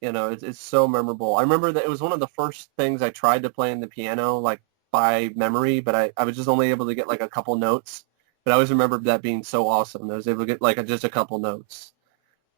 You know, it's so memorable. I remember that it was one of the first things I tried to play in the piano, like by memory, but I was just only able to get like a couple notes. But I always remember that being so awesome. I was able to get like just a couple notes.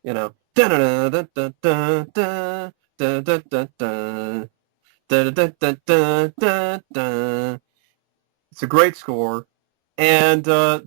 You know, it's a great score. And the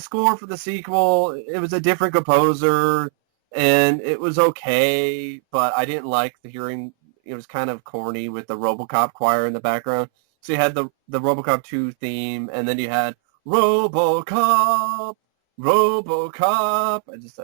score for the sequel, it was a different composer, and it was okay, but I didn't like the hearing. It was kind of corny with the RoboCop choir in the background. So you had the RoboCop 2 theme, and then you had RoboCop, RoboCop. I just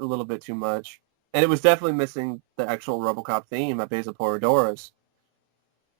a little bit too much, and it was definitely missing the actual RoboCop theme by Basil Poledouris.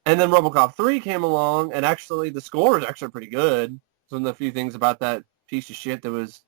And then RoboCop 3 came along, and actually the score is actually pretty good. It's one of the few things about that piece of shit that was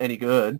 any good.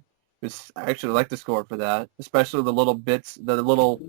I actually like the score for that, especially the little bits, the little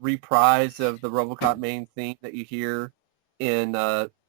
reprise of the RoboCop main theme that you hear in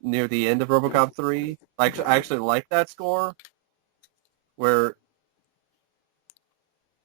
near the end of RoboCop 3. I actually like that score, where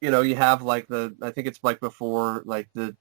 you have like I think it's like before like the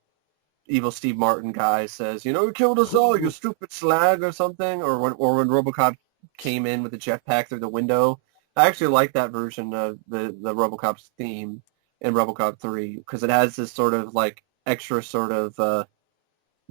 evil Steve Martin guy says, you killed us all, you stupid slag, or something, or when RoboCop came in with the jetpack through the window. I actually like that version of the RoboCop's theme in RoboCop 3 because it has this sort of like extra sort of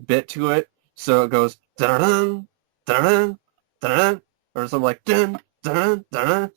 bit to it. So it goes dun dun dun or something like dun dun dun,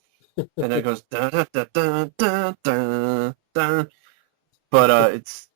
and it goes dun dun dun dun dun dun. But it's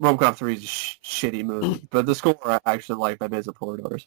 Robocop 3 is a shitty movie. But the score I actually like by Beza Portors.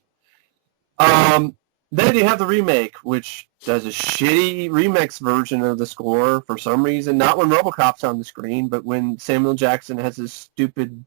Then you have the remake, which does a shitty remix version of the score for some reason. Not when Robocop's on the screen, but when Samuel Jackson has his stupid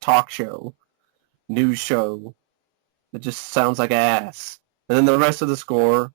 talk show, news show, that just sounds like ass. And then the rest of the score,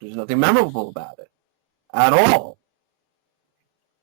there's nothing memorable about it at all.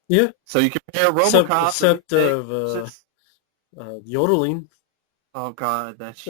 Yeah. So you compare Robocop except of yodeling. Oh god, that's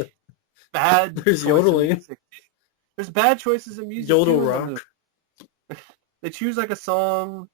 bad. There's yodeling. There's bad choices of music. Yodel rock. They choose like a song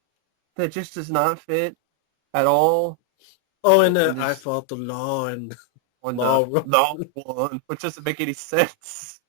that just does not fit at all. Oh, and I fought the law and law one, which doesn't make any sense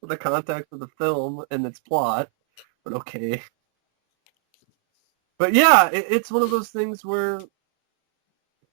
for the context of the film and its plot. But okay. But yeah, it's one of those things where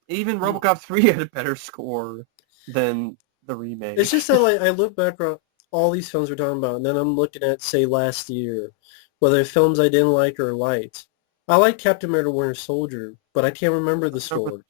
even Robocop 3 had a better score than the remake. It's just that like I look back at all these films we're talking about, and then I'm looking at, say, last year, whether films I didn't like or liked. I like Captain America: Winter Soldier, but I can't remember the score.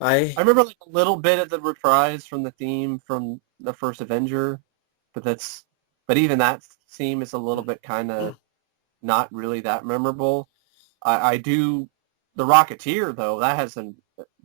I remember like a little bit of the reprise from the theme from the first Avenger, but even that theme is a little bit kind of not really that memorable. I do the Rocketeer though. That has a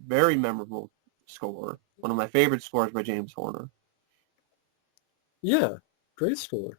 very memorable score. One of my favorite scores by James Horner. Yeah, great score.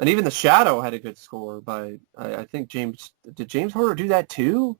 And even The Shadow had a good score by, I think did James Horner do that too?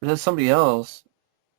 Or is that somebody else?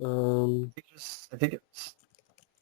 I think it was,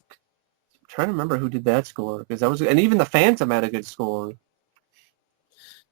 I'm trying to remember who did that score, because that was, and even The Phantom had a good score.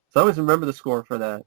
So I always remember the score for that.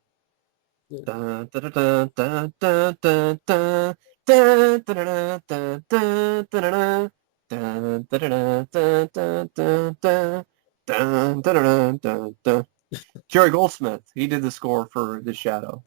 Jerry Goldsmith, he did the score for The Shadow.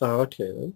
Oh, okay then.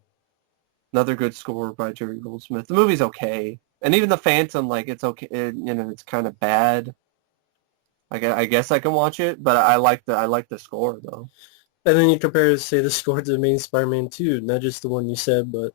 Another good score by Jerry Goldsmith. The movie's okay, and even The Phantom, like it's okay. It's kind of bad. I guess I can watch it, but I like the score though. And then you compare, say, the score to the main Spider-Man 2, not just the one you said, but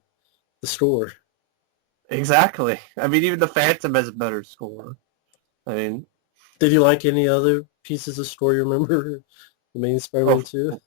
the score. Exactly. I mean, even The Phantom has a better score. I mean, did you like any other pieces of score you remember? The main Spider-Man 2?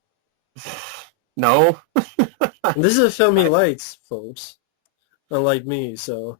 No. And this is a film he likes, folks. Unlike me, so.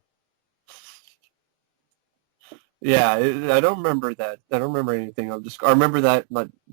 Yeah, I don't remember that. I don't remember anything. I remember that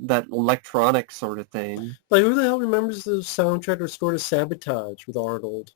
that electronic sort of thing. Like, who the hell remembers the soundtrack or score to Sabotage with Arnold?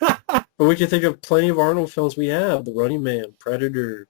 But we can think of plenty of Arnold films we have. The Running Man, Predator,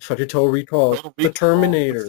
fucking Total Recall, The Terminator.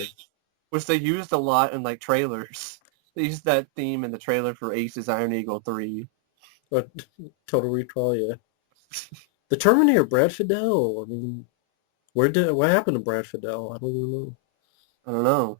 Which they used a lot in, like, trailers. They used that theme in the trailer for Ace's Iron Eagle 3. But Total Recall, yeah. The Terminator, Brad Fidel. I mean, what happened to Brad Fidel? I don't even know. I don't know.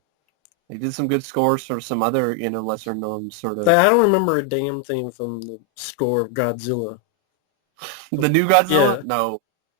They did some good scores for some other, lesser known sort of. I don't remember a damn thing from the score of Godzilla. The new Godzilla? Yeah. No.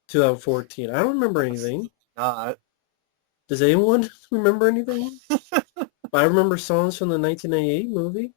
2014. I don't remember anything. Not. Does anyone remember anything? I remember songs from the 1998 movie.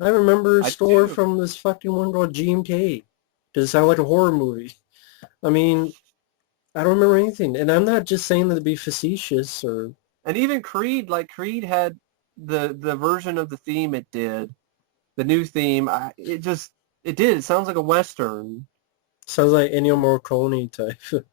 I remember a score from this fucking one called GMK. Does it sound like a horror movie? I mean, I don't remember anything. And I'm not just saying that to be facetious or... And even Creed, Creed had the version of the theme it did. The new theme, it did. It sounds like a Western. Sounds like Ennio Morricone type.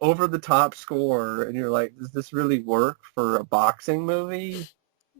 Over-the-top score, and you're like, does this really work for a boxing movie?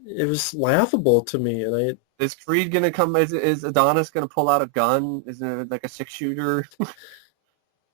It was laughable to me, and Is Creed gonna come? Is Adonis gonna pull out a gun? Is it like a 6-shooter?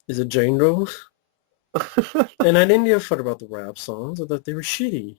Is it Django? And I didn't give a fuck about the rap songs. I thought they were shitty.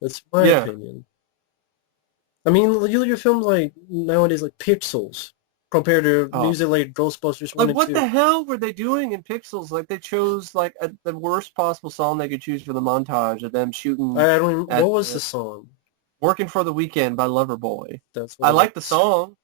That's my opinion. I mean, you look at films like nowadays, like Pixels, compared to music like Ghostbusters 1 and 2. What the hell were they doing in Pixels? Like, they chose the worst possible song they could choose for the montage of them shooting. I don't even. What was the song? "Working for the Weekend" by Loverboy. That's what I like the song,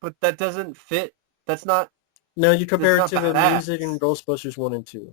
but that doesn't fit. That's not. Now you compare it to the music in Ghostbusters 1 and 2.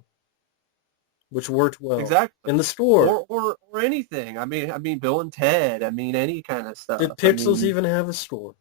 which worked well. Exactly. And the score. Or anything. I mean, Bill and Ted. I mean, any kind of stuff. Did I Pixels mean, even have a score?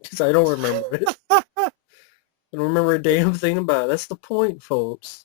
Because I don't remember it. I don't remember a damn thing about it. That's the point, folks.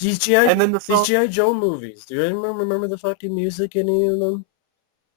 These GI and then the these song. GI Joe movies. Do you remember the fucking music in any of them?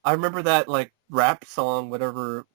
I remember that like rap song, whatever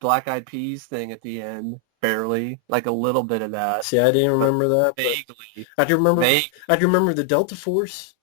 Black Eyed Peas thing at the end, barely, like a little bit of that, See, I didn't but remember that, but vaguely, I do remember. vague. I do remember the Delta Force.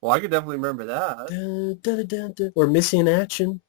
Well, I could definitely remember that. Dun, dun, dun, dun, or Missy in Action.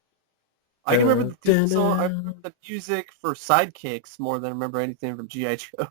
I can remember the theme Dun, song. I remember dun. the music for Sidekicks more than I remember anything from G.I. Joe.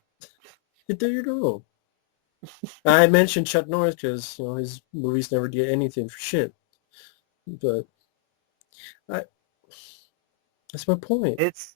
There you go. I mentioned Chuck Norris because his movies never get anything for shit. But I, that's my point. It's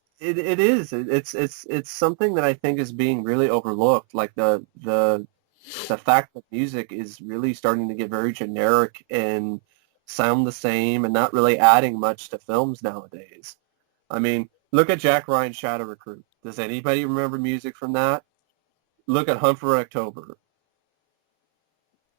something that I think is being really overlooked. Like the fact that music is really starting to get very generic and sound the same and not really adding much to films nowadays. I mean, look at Jack Ryan's Shadow Recruit. Does anybody remember music from that? Look at Hunt for Red October.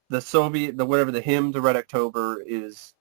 The hymn to Red October is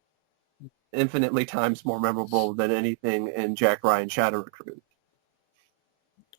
infinitely times more memorable than anything in Jack Ryan's Shadow Recruit.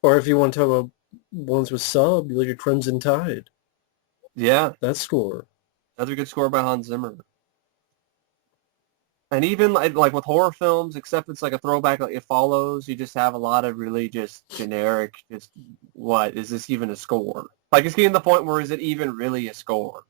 Or if you want to talk about ones with sub, you look at Crimson Tide. Yeah, That score. another good score by Hans Zimmer. And even like with horror films, except it's like a throwback, like It Follows, you just have a lot of really just generic, just what, is this even a score? Like it's getting to the point where is it even really a score?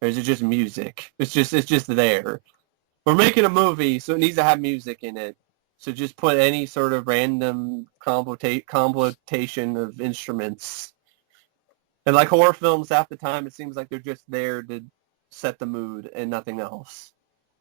Or is it just music? It's just there. We're making a movie, so it needs to have music in it. So just put any sort of random completation of instruments. And like horror films, half the time it seems like they're just there to set the mood and nothing else.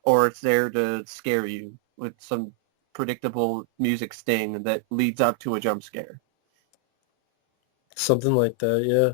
Or it's there to scare you with some predictable music sting that leads up to a jump scare. Something like that, yeah.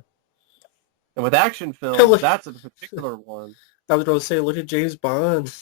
And with action films, Look, that's a particular one. I was going to say, look at James Bond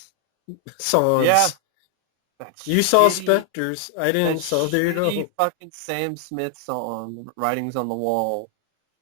Yeah, songs. that You saw shitty, Spectres. I that didn't, so there you shitty go. fucking Sam Smith song, Writings on the Wall.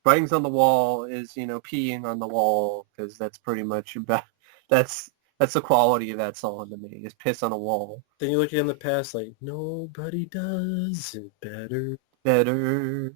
Writings on the Wall is, peeing on the wall, because that's pretty much about, that's, that's the quality of that song to me, is piss on a wall. Then you look at in the past, like, nobody does it better. Better.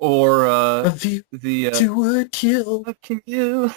Or, A view the, to a kill. Kill.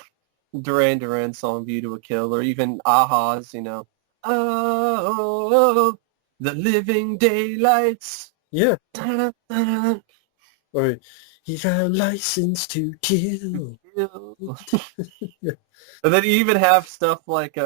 Duran Duran song, View to a Kill, or even Aha's, oh, the living daylights. Yeah. Da-da-da-da. Or, you got a license to kill. And then you even have stuff like I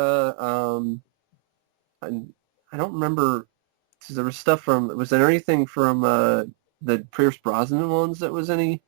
don't remember. There was stuff from. Was there anything from the Pierce Brosnan ones that was any?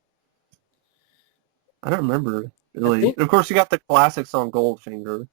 I don't remember I really. think, And of course, you got the classic song Goldfinger,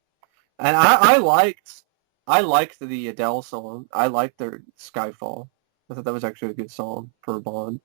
and I liked the Adele song. I liked their Skyfall. I thought that was actually a good song for Bond.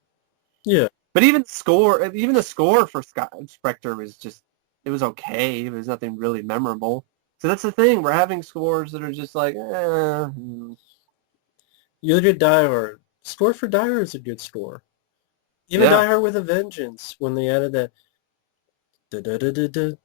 yeah. But even the score for Spectre was just, it was okay. It was nothing really memorable. So that's the thing. We're having scores that are just like, You look at Die Hard. Score for Die Hard is a good score. Even yeah. Die Hard with a Vengeance, when they added that. Dun, dun, dun,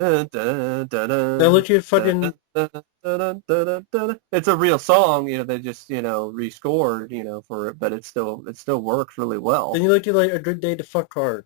Now dun, look at dun, fucking. dun, dun, dun, dun, dun. It's a real song, they just, rescored, for it, but it still works really well. Then you look at like A Good Day to Fuck Hard.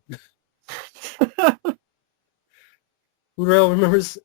Who the hell remembers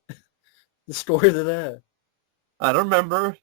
the story to that? I don't remember.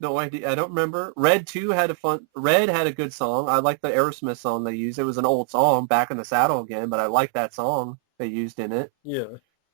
No idea. I don't remember. Red had a good song. I like the Aerosmith song they used. It was an old song, Back in the Saddle Again, but I like that song they used in it. Yeah,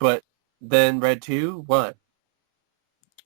But then Red 2, what?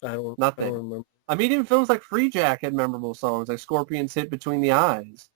I don't Nothing. remember. I mean, even films like Free Jack had memorable songs, like Scorpions Hit Between the Eyes.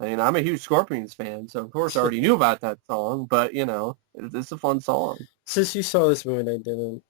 I mean, I'm a huge Scorpions fan, so of course I already knew about that song, but, it's a fun song. Since you saw this movie and I didn't,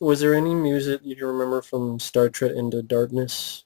was there any music you can remember from Star Trek Into Darkness?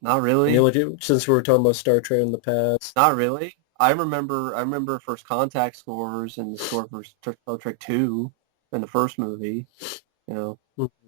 Not And really. you look at, since we were talking about Star Trek in the past. Not really. I remember First Contact scores and the score for Star Trek 2 in the first movie. The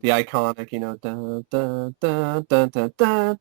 iconic, da da da da da da da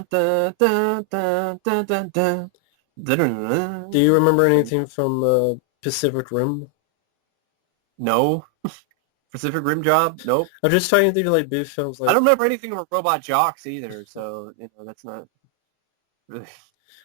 da da da da da da. Do you remember anything from Pacific Rim? No. Pacific Rim Job? Nope. I'm just trying to think of like big films I like. don't remember anything from Robot Jocks either, so, that's not really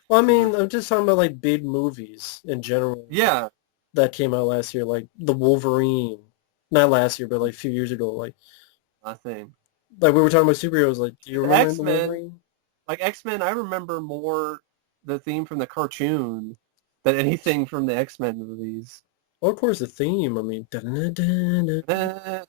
Well, I super... mean, I'm just talking about like big movies in general Yeah, that came out last year, like The Wolverine. Not last year, but like a few years ago. nothing. Like we were talking about superheroes. Like, do you The remember The X-Men, Wolverine? like X-Men, I remember more the theme from the cartoon than anything from the X-Men movies. Well, of course, the theme. I mean, Dun, dun, dun, dun,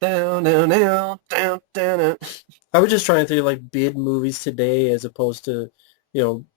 down, down, down, down, down, down. I was just trying to think of like big movies today as opposed to,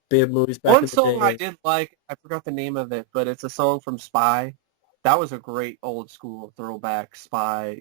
big movies back One in the song I day. did like, I forgot the name of it, but it's a song from Spy. That was a great old school throwback Spy,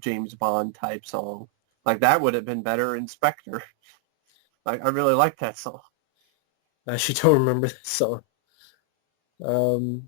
James Bond type song. Like that would have been better in Spectre. Like I really like that song. I actually don't remember that song. Um,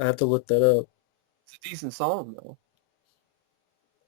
I have to look that up. It's a decent song though.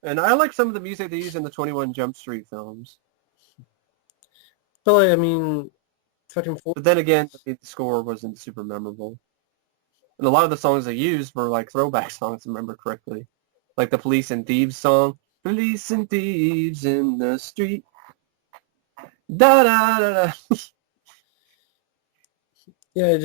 And I like some of the music they use in the 21 Jump Street films. But like, I mean, fucking. But then again, the score wasn't super memorable. And a lot of the songs they used were like throwback songs, if I remember correctly. Like the Police and Thieves song. Police and thieves in the street. Da da da da. Yeah,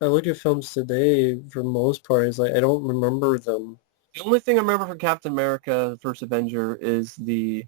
I look at films today for the most part. It's like I don't remember them. The only thing I remember from Captain America, the First Avenger, is the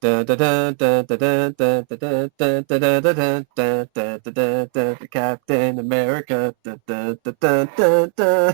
da da da da da da da da da da da da da da da da Captain America da da da da da da.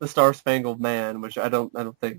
The Star Spangled Man, which I don't think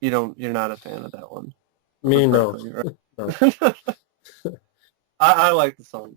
you're not a fan of that one. Me, no. No. I like the song.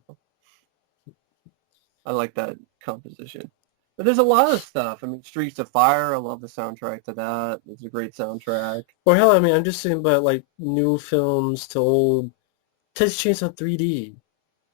I like that composition. But there's a lot of stuff. I mean, Streets of Fire, I love the soundtrack to that. It's a great soundtrack. Or hell, I mean, I'm just saying about like new films to old. Texas Chainsaw 3D.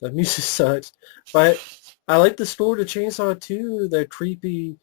The music sucks. But I like the score to Chainsaw 2, that creepy.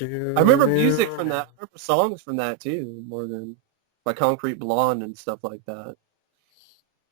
I remember music from that. I remember songs from that too, more than by Concrete Blonde and stuff like that.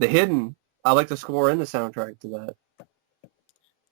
The Hidden, I like the score and the soundtrack to that.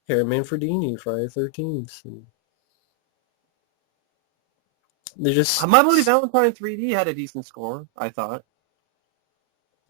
Harry Manfredini, Friday the 13th. And they just. My Bloody Valentine 3D had a decent score, I thought.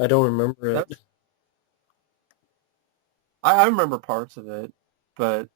I don't remember it. I remember parts of it, but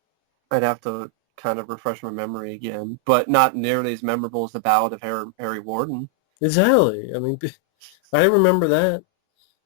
I'd have to kind of refresh my memory again. But not nearly as memorable as the Ballad of Harry Warden. Exactly. I mean, I remember that.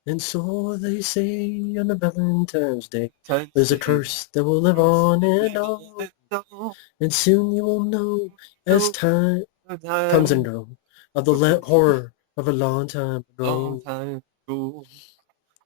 And so they say on a Valentine's Day, there's a curse that will live on and on. And soon you will know as time comes and goes of the horror of a long time ago.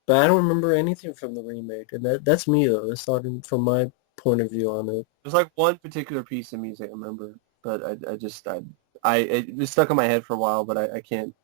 But I don't remember anything from the remake, and that's me though. That's not from my point of view on it. There's like one particular piece of music I remember, but it was stuck in my head for a while, but I can't.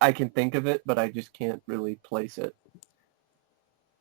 I can think of it, but I just can't really place it.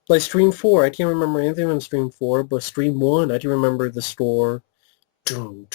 Like Stream 4, I can't remember anything from Stream 4, but Stream 1, I can remember the score. I do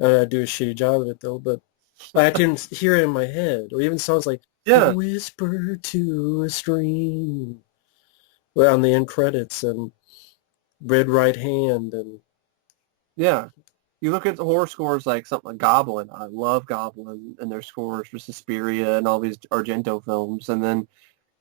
a shitty job of it though, but I can hear it in my head, or even songs like Yeah. Whisper to a Stream, well, on the end credits, and Red Right Hand, and Yeah. You look at the horror scores like something like Goblin. I love Goblin and their scores for Suspiria and all these Argento films. And then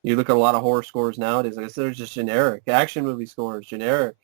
you look at a lot of horror scores nowadays. Like I said, they're just generic. Action movie scores, generic.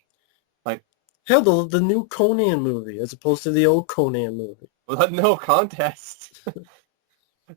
Like hell, the new Conan movie as opposed to the old Conan movie. without no contest.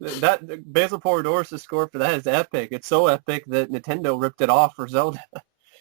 That Basil Poledouris' score for that is epic. It's so epic that Nintendo ripped it off for Zelda.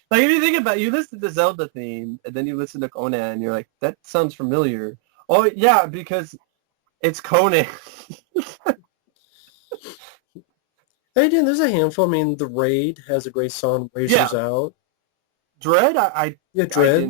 Like if you think about it, you listen to the Zelda theme and then you listen to Conan and you're like, that sounds familiar. Oh yeah, because it's Conan. Hey, Dan, there's a handful. I mean, The Raid has a great song, Razors Out. Dread, Yeah, Dread.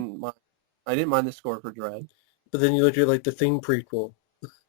I didn't mind the score for Dread. But then you look at like the Thing prequel.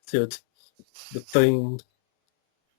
So it's The Thing.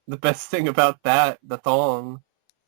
The best thing about that, the thong,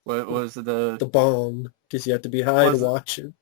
was the bong, because you have to be high to watch it.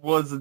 Was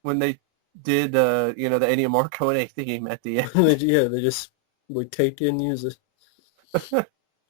when they did the Ennio Morricone theme at the end. they just would take it and use it.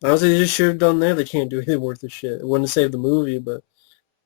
Honestly, they just should have done that. They can't do anything worth a shit. It wouldn't save the movie, but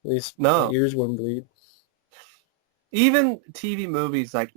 At least my No. ears wouldn't bleed. Even TV movies like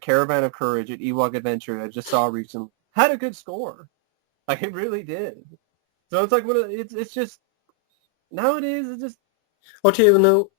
Caravan of Courage and Ewok Adventure I just saw recently had a good score. Like it really did. So it's like it's just nowadays it's just Okay, even though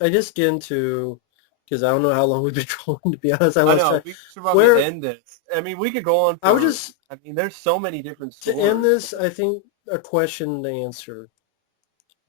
I just get into, because I don't know how long we've been going, to be honest. I I lost know track. we should probably Where end this. I mean, we could go on I would for. just, I mean, there's so many different to end scores. this, I think a question to answer.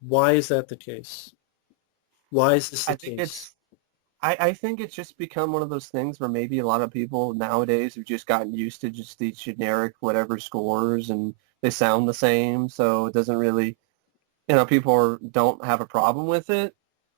Why is that the case? Why is this the I think case? I think it's just become one of those things where maybe a lot of people nowadays have just gotten used to just these generic whatever scores and they sound the same, so it doesn't really, don't have a problem with it,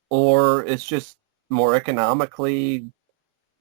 or it's just more economically,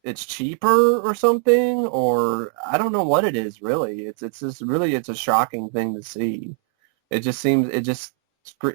it's cheaper or something, or I don't know what it is really. It's just really it's a shocking thing to see. It just seems it's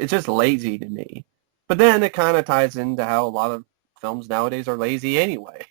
just lazy to me. But then it kind of ties into how a lot of films nowadays are lazy anyway.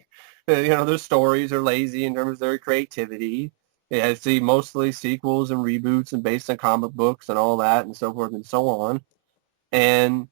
Their stories are lazy in terms of their creativity. I see mostly sequels and reboots and based on comic books and all that and so forth and so on. And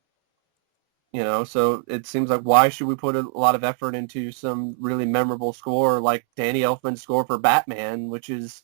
so it seems like why should we put a lot of effort into some really memorable score like Danny Elfman's score for Batman, which is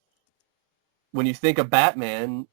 when you think of Batman,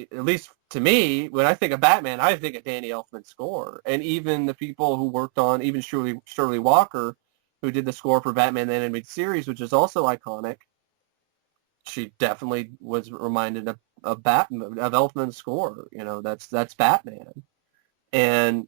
at least to me, when I think of Batman, I think of Danny Elfman's score. And even the people who worked on, even Shirley Walker, who did the score for Batman the Animated Series, which is also iconic, she definitely was reminded of Batman, of Elfman's score. That's Batman. And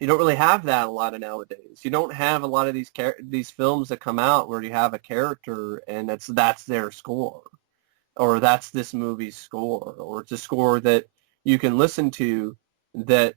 you don't really have that a lot of nowadays. You don't have a lot of these films that come out where you have a character and that's their score, or that's this movie's score, or it's a score that you can listen to that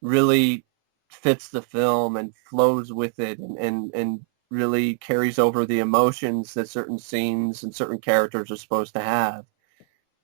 really fits the film and flows with it and really carries over the emotions that certain scenes and certain characters are supposed to have.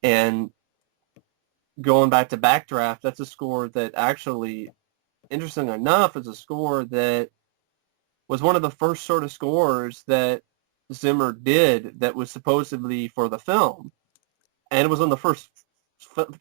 And going back to Backdraft, that's a score that actually, interesting enough, is a score that was one of the first sort of scores that Zimmer did that was supposedly for the film. And it was one of the first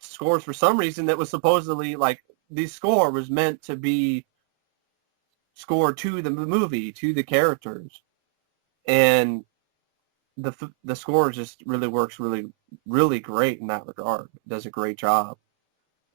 scores for some reason that was supposedly like the score was meant to be scored to the movie, to the characters. And the score just really works really, really great in that regard. It does a great job.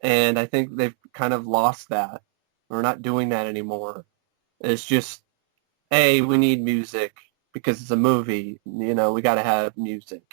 And I think they've kind of lost that. We're not doing that anymore. It's just, hey, we need music because it's a movie. We got to have music.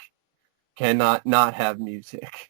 Cannot not have music.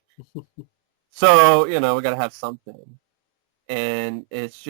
So, we got to have something. And it's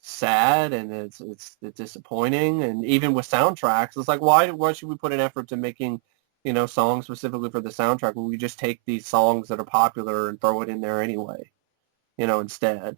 sad and it's disappointing. And even with soundtracks, it's like, why should we put an effort to making, songs specifically for the soundtrack when we just take these songs that are popular and throw it in there anyway, instead,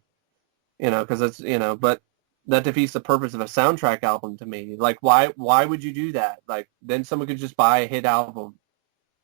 because it's, but that defeats the purpose of a soundtrack album to me. Like, why would you do that? Like, then someone could just buy a hit album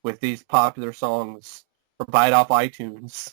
with these popular songs or buy it off iTunes.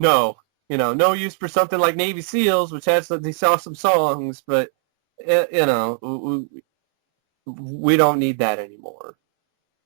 No, no use for something like Navy SEALs, which has these awesome songs, but we don't need that anymore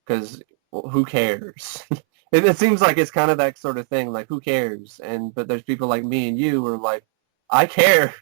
because who cares? It seems like it's kind of that sort of thing, like who cares? But there's people like me and you who are like, I care.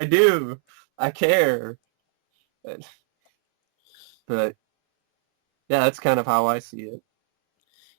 I do. I care. But yeah, that's kind of how I see it.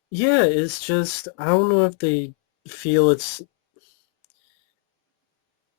Yeah, it's just, I don't know if they feel it's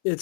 I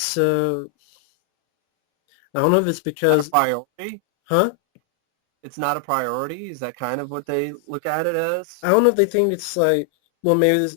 don't know if it's Not a because, priority. huh? It's not a priority. Is that kind of what they look at it as? I don't know if they think it's like, well, maybe this,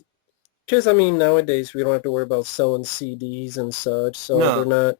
because I mean, nowadays we don't have to worry about selling CDs and such, so they're No. not,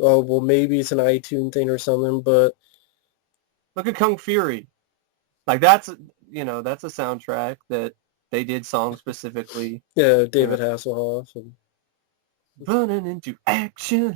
oh, well, maybe it's an iTunes thing or something, but Look at Kung Fury. Like that's a soundtrack that they did songs specifically. yeah, You know, David Hasselhoff. And running into action.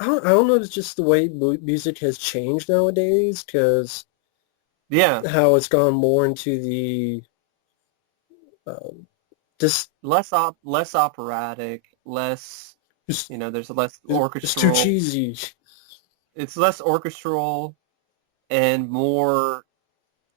I don't know if it's just the way music has changed nowadays, because Yeah, how it's gone more into the, um, just, less operatic, less. it's, There's less it's too orchestral. cheesy. It's less orchestral and more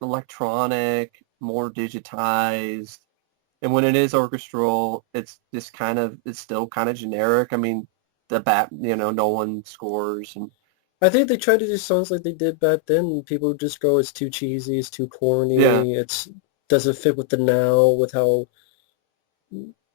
electronic, more digitized. And when it is orchestral, it's still kind of generic. I mean, Nolan scores and I think they try to do songs like they did back then, and people just go, it's too cheesy, it's too yeah, corny, it's doesn't fit with the now, with how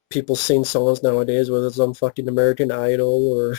people sing songs nowadays, whether it's on fucking American Idol or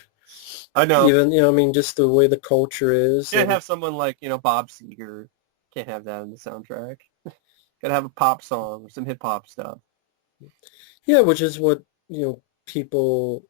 I know. even, I mean, just the way the culture is. Can't And have someone like, Bob Seger. Can't have that in the soundtrack. Gotta have a pop song or some hip hop stuff. yeah, which is what, people,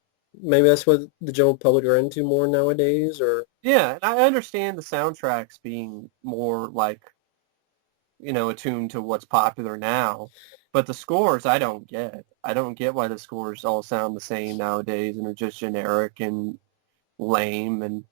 maybe that's what the general public are into more nowadays, or, Yeah, and I understand the soundtracks being more like, attuned to what's popular now. But the scores, I don't get. I don't get why the scores all sound the same nowadays and are just generic and lame and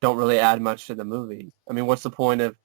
don't really add much to the movie. I mean, what's the point of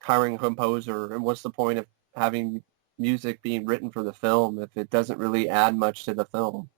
hiring a composer and what's the point of having music being written for the film if it doesn't really add much to the film?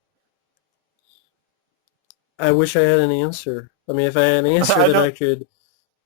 I wish I had an answer. I mean, if I had an answer I that know, I could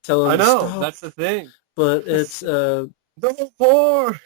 tell I them to know. stop, That's the thing. but it's, No more.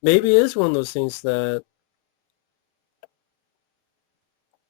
maybe it is one of those things that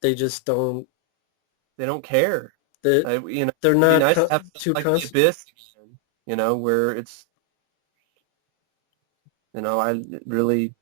they just don't, They don't care. that they're It'd be not nice to have something too like The constant. Abyss again, where it's, I really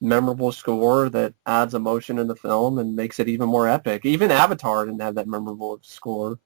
memorable score that adds emotion in the film and makes it even more epic. Even Avatar didn't have that memorable score.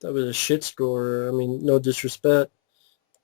That was a shit score. I mean, no disrespect,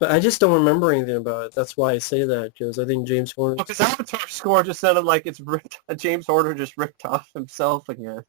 but I just don't remember anything about it. That's why I say that, because I think James Horner. Because Avatar score just sounded like it's ripped. James Horner just ripped off himself again.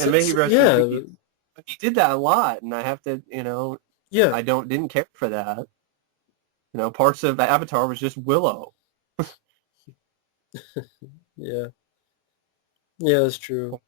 And may he rest in Yeah, peace. But he did that a lot, and I have to, yeah, I didn't care for that. Parts of Avatar was just Willow. yeah, yeah. That's true.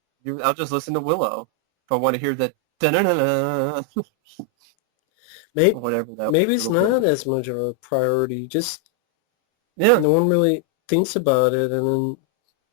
I'll just listen to Willow if I want to hear that da-na-na-na, Maybe or whatever that maybe it's little thing. not as much of a priority. Just Yeah, no one really thinks about it, and then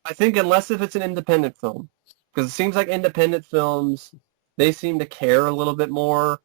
I think unless if it's an independent film, because it seems like independent films, they seem to care a little bit more,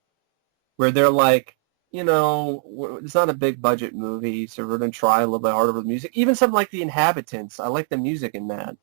where they're like, it's not a big budget movie, so we're going to try a little bit harder with music. Even something like The Inhabitants, I like the music in that.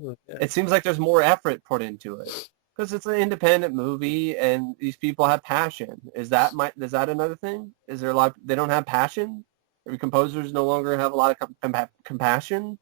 yeah, It seems like there's more effort put into it because it's an independent movie and these people have passion. Is that another thing? Is there a lot? They don't have passion? Or composers no longer have a lot of compassion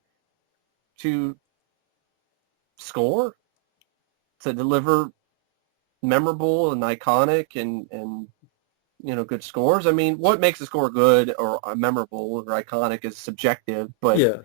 to score, to deliver memorable and iconic and good scores. I mean, what makes a score good or memorable or iconic is subjective, but yeah.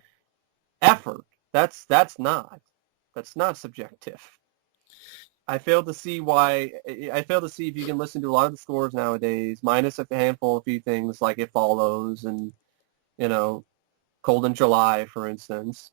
effort, that's not subjective. I fail to see if you can listen to a lot of the scores nowadays, minus a handful of few things like It Follows and, you know, Cold in July, for instance,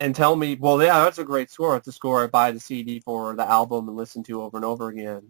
and tell me, well, yeah, that's a great score. It's a score I buy the CD for the album and listen to over and over again.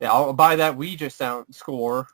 Yeah, I'll buy that Ouija sound score.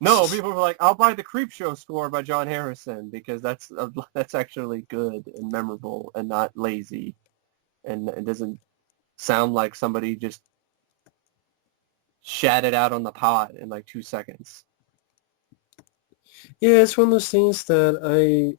No, people were like, I'll buy the Creepshow score by John Harrison because that's actually good and memorable and not lazy, and it doesn't sound like somebody just shat it out on the pot in like 2 seconds. Yeah, it's one of those things that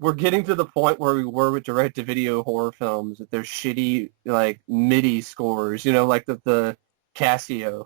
We're getting to the point where we were with direct-to-video horror films that there's shitty like MIDI scores, like the Casio,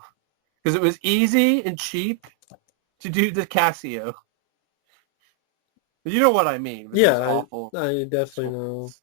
because it was easy and cheap to do the Casio. You know what I mean with those yeah, awful I definitely know. scores.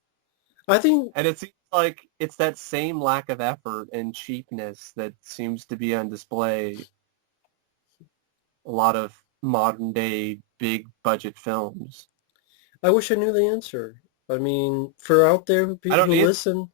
I think And it seems like it's that same lack of effort and cheapness that seems to be on display a lot of modern day big budget films. I wish I knew the answer. I mean, for out there I don't who need listen,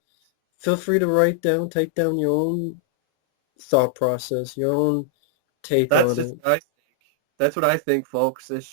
feel free to take down your own thought process, your own take that's on just it. what I think. That's what I think, folks. It's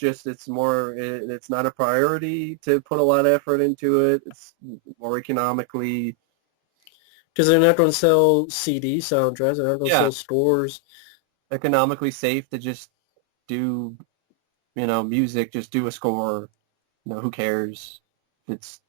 not a priority to put a lot of effort into it. It's more economically, Because they're not going to sell CD soundtracks. They're not going to yeah, sell scores. economically safe to just do, music, just do a score. Who cares? It's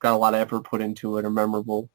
got a lot of effort put into it or memorable.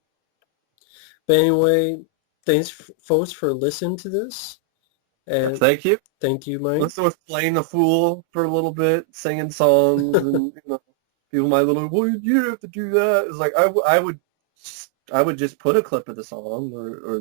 But anyway, thanks, folks, for listening to this. And Thank you. thank you, Mike. Listen with playing the fool for a little bit, singing songs, and feel my little. Well, you don't have to do that. It's like I would just put a clip of the song or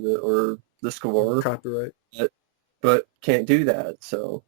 the score, Copyright. but can't do that. So,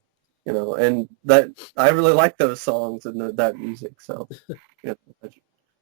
and that I really like those songs and that music. So, you know,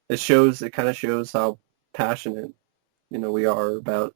it kind of shows how passionate, we are about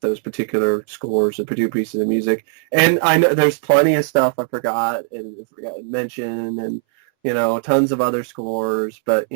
those particular scores or particular pieces of music. And I know there's plenty of stuff I forgot to mention, and tons of other scores, but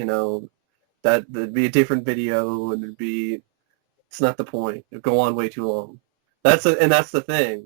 that'd be a different video, and it's not the point. It'd go on way too long. That's the thing.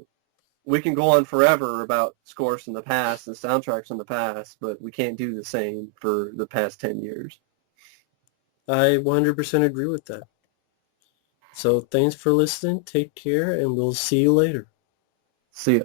We can go on forever about scores from the past and soundtracks from the past, but we can't do the same for the past 10 years. I 100% agree with that. So thanks for listening. Take care, and we'll see you later. See ya.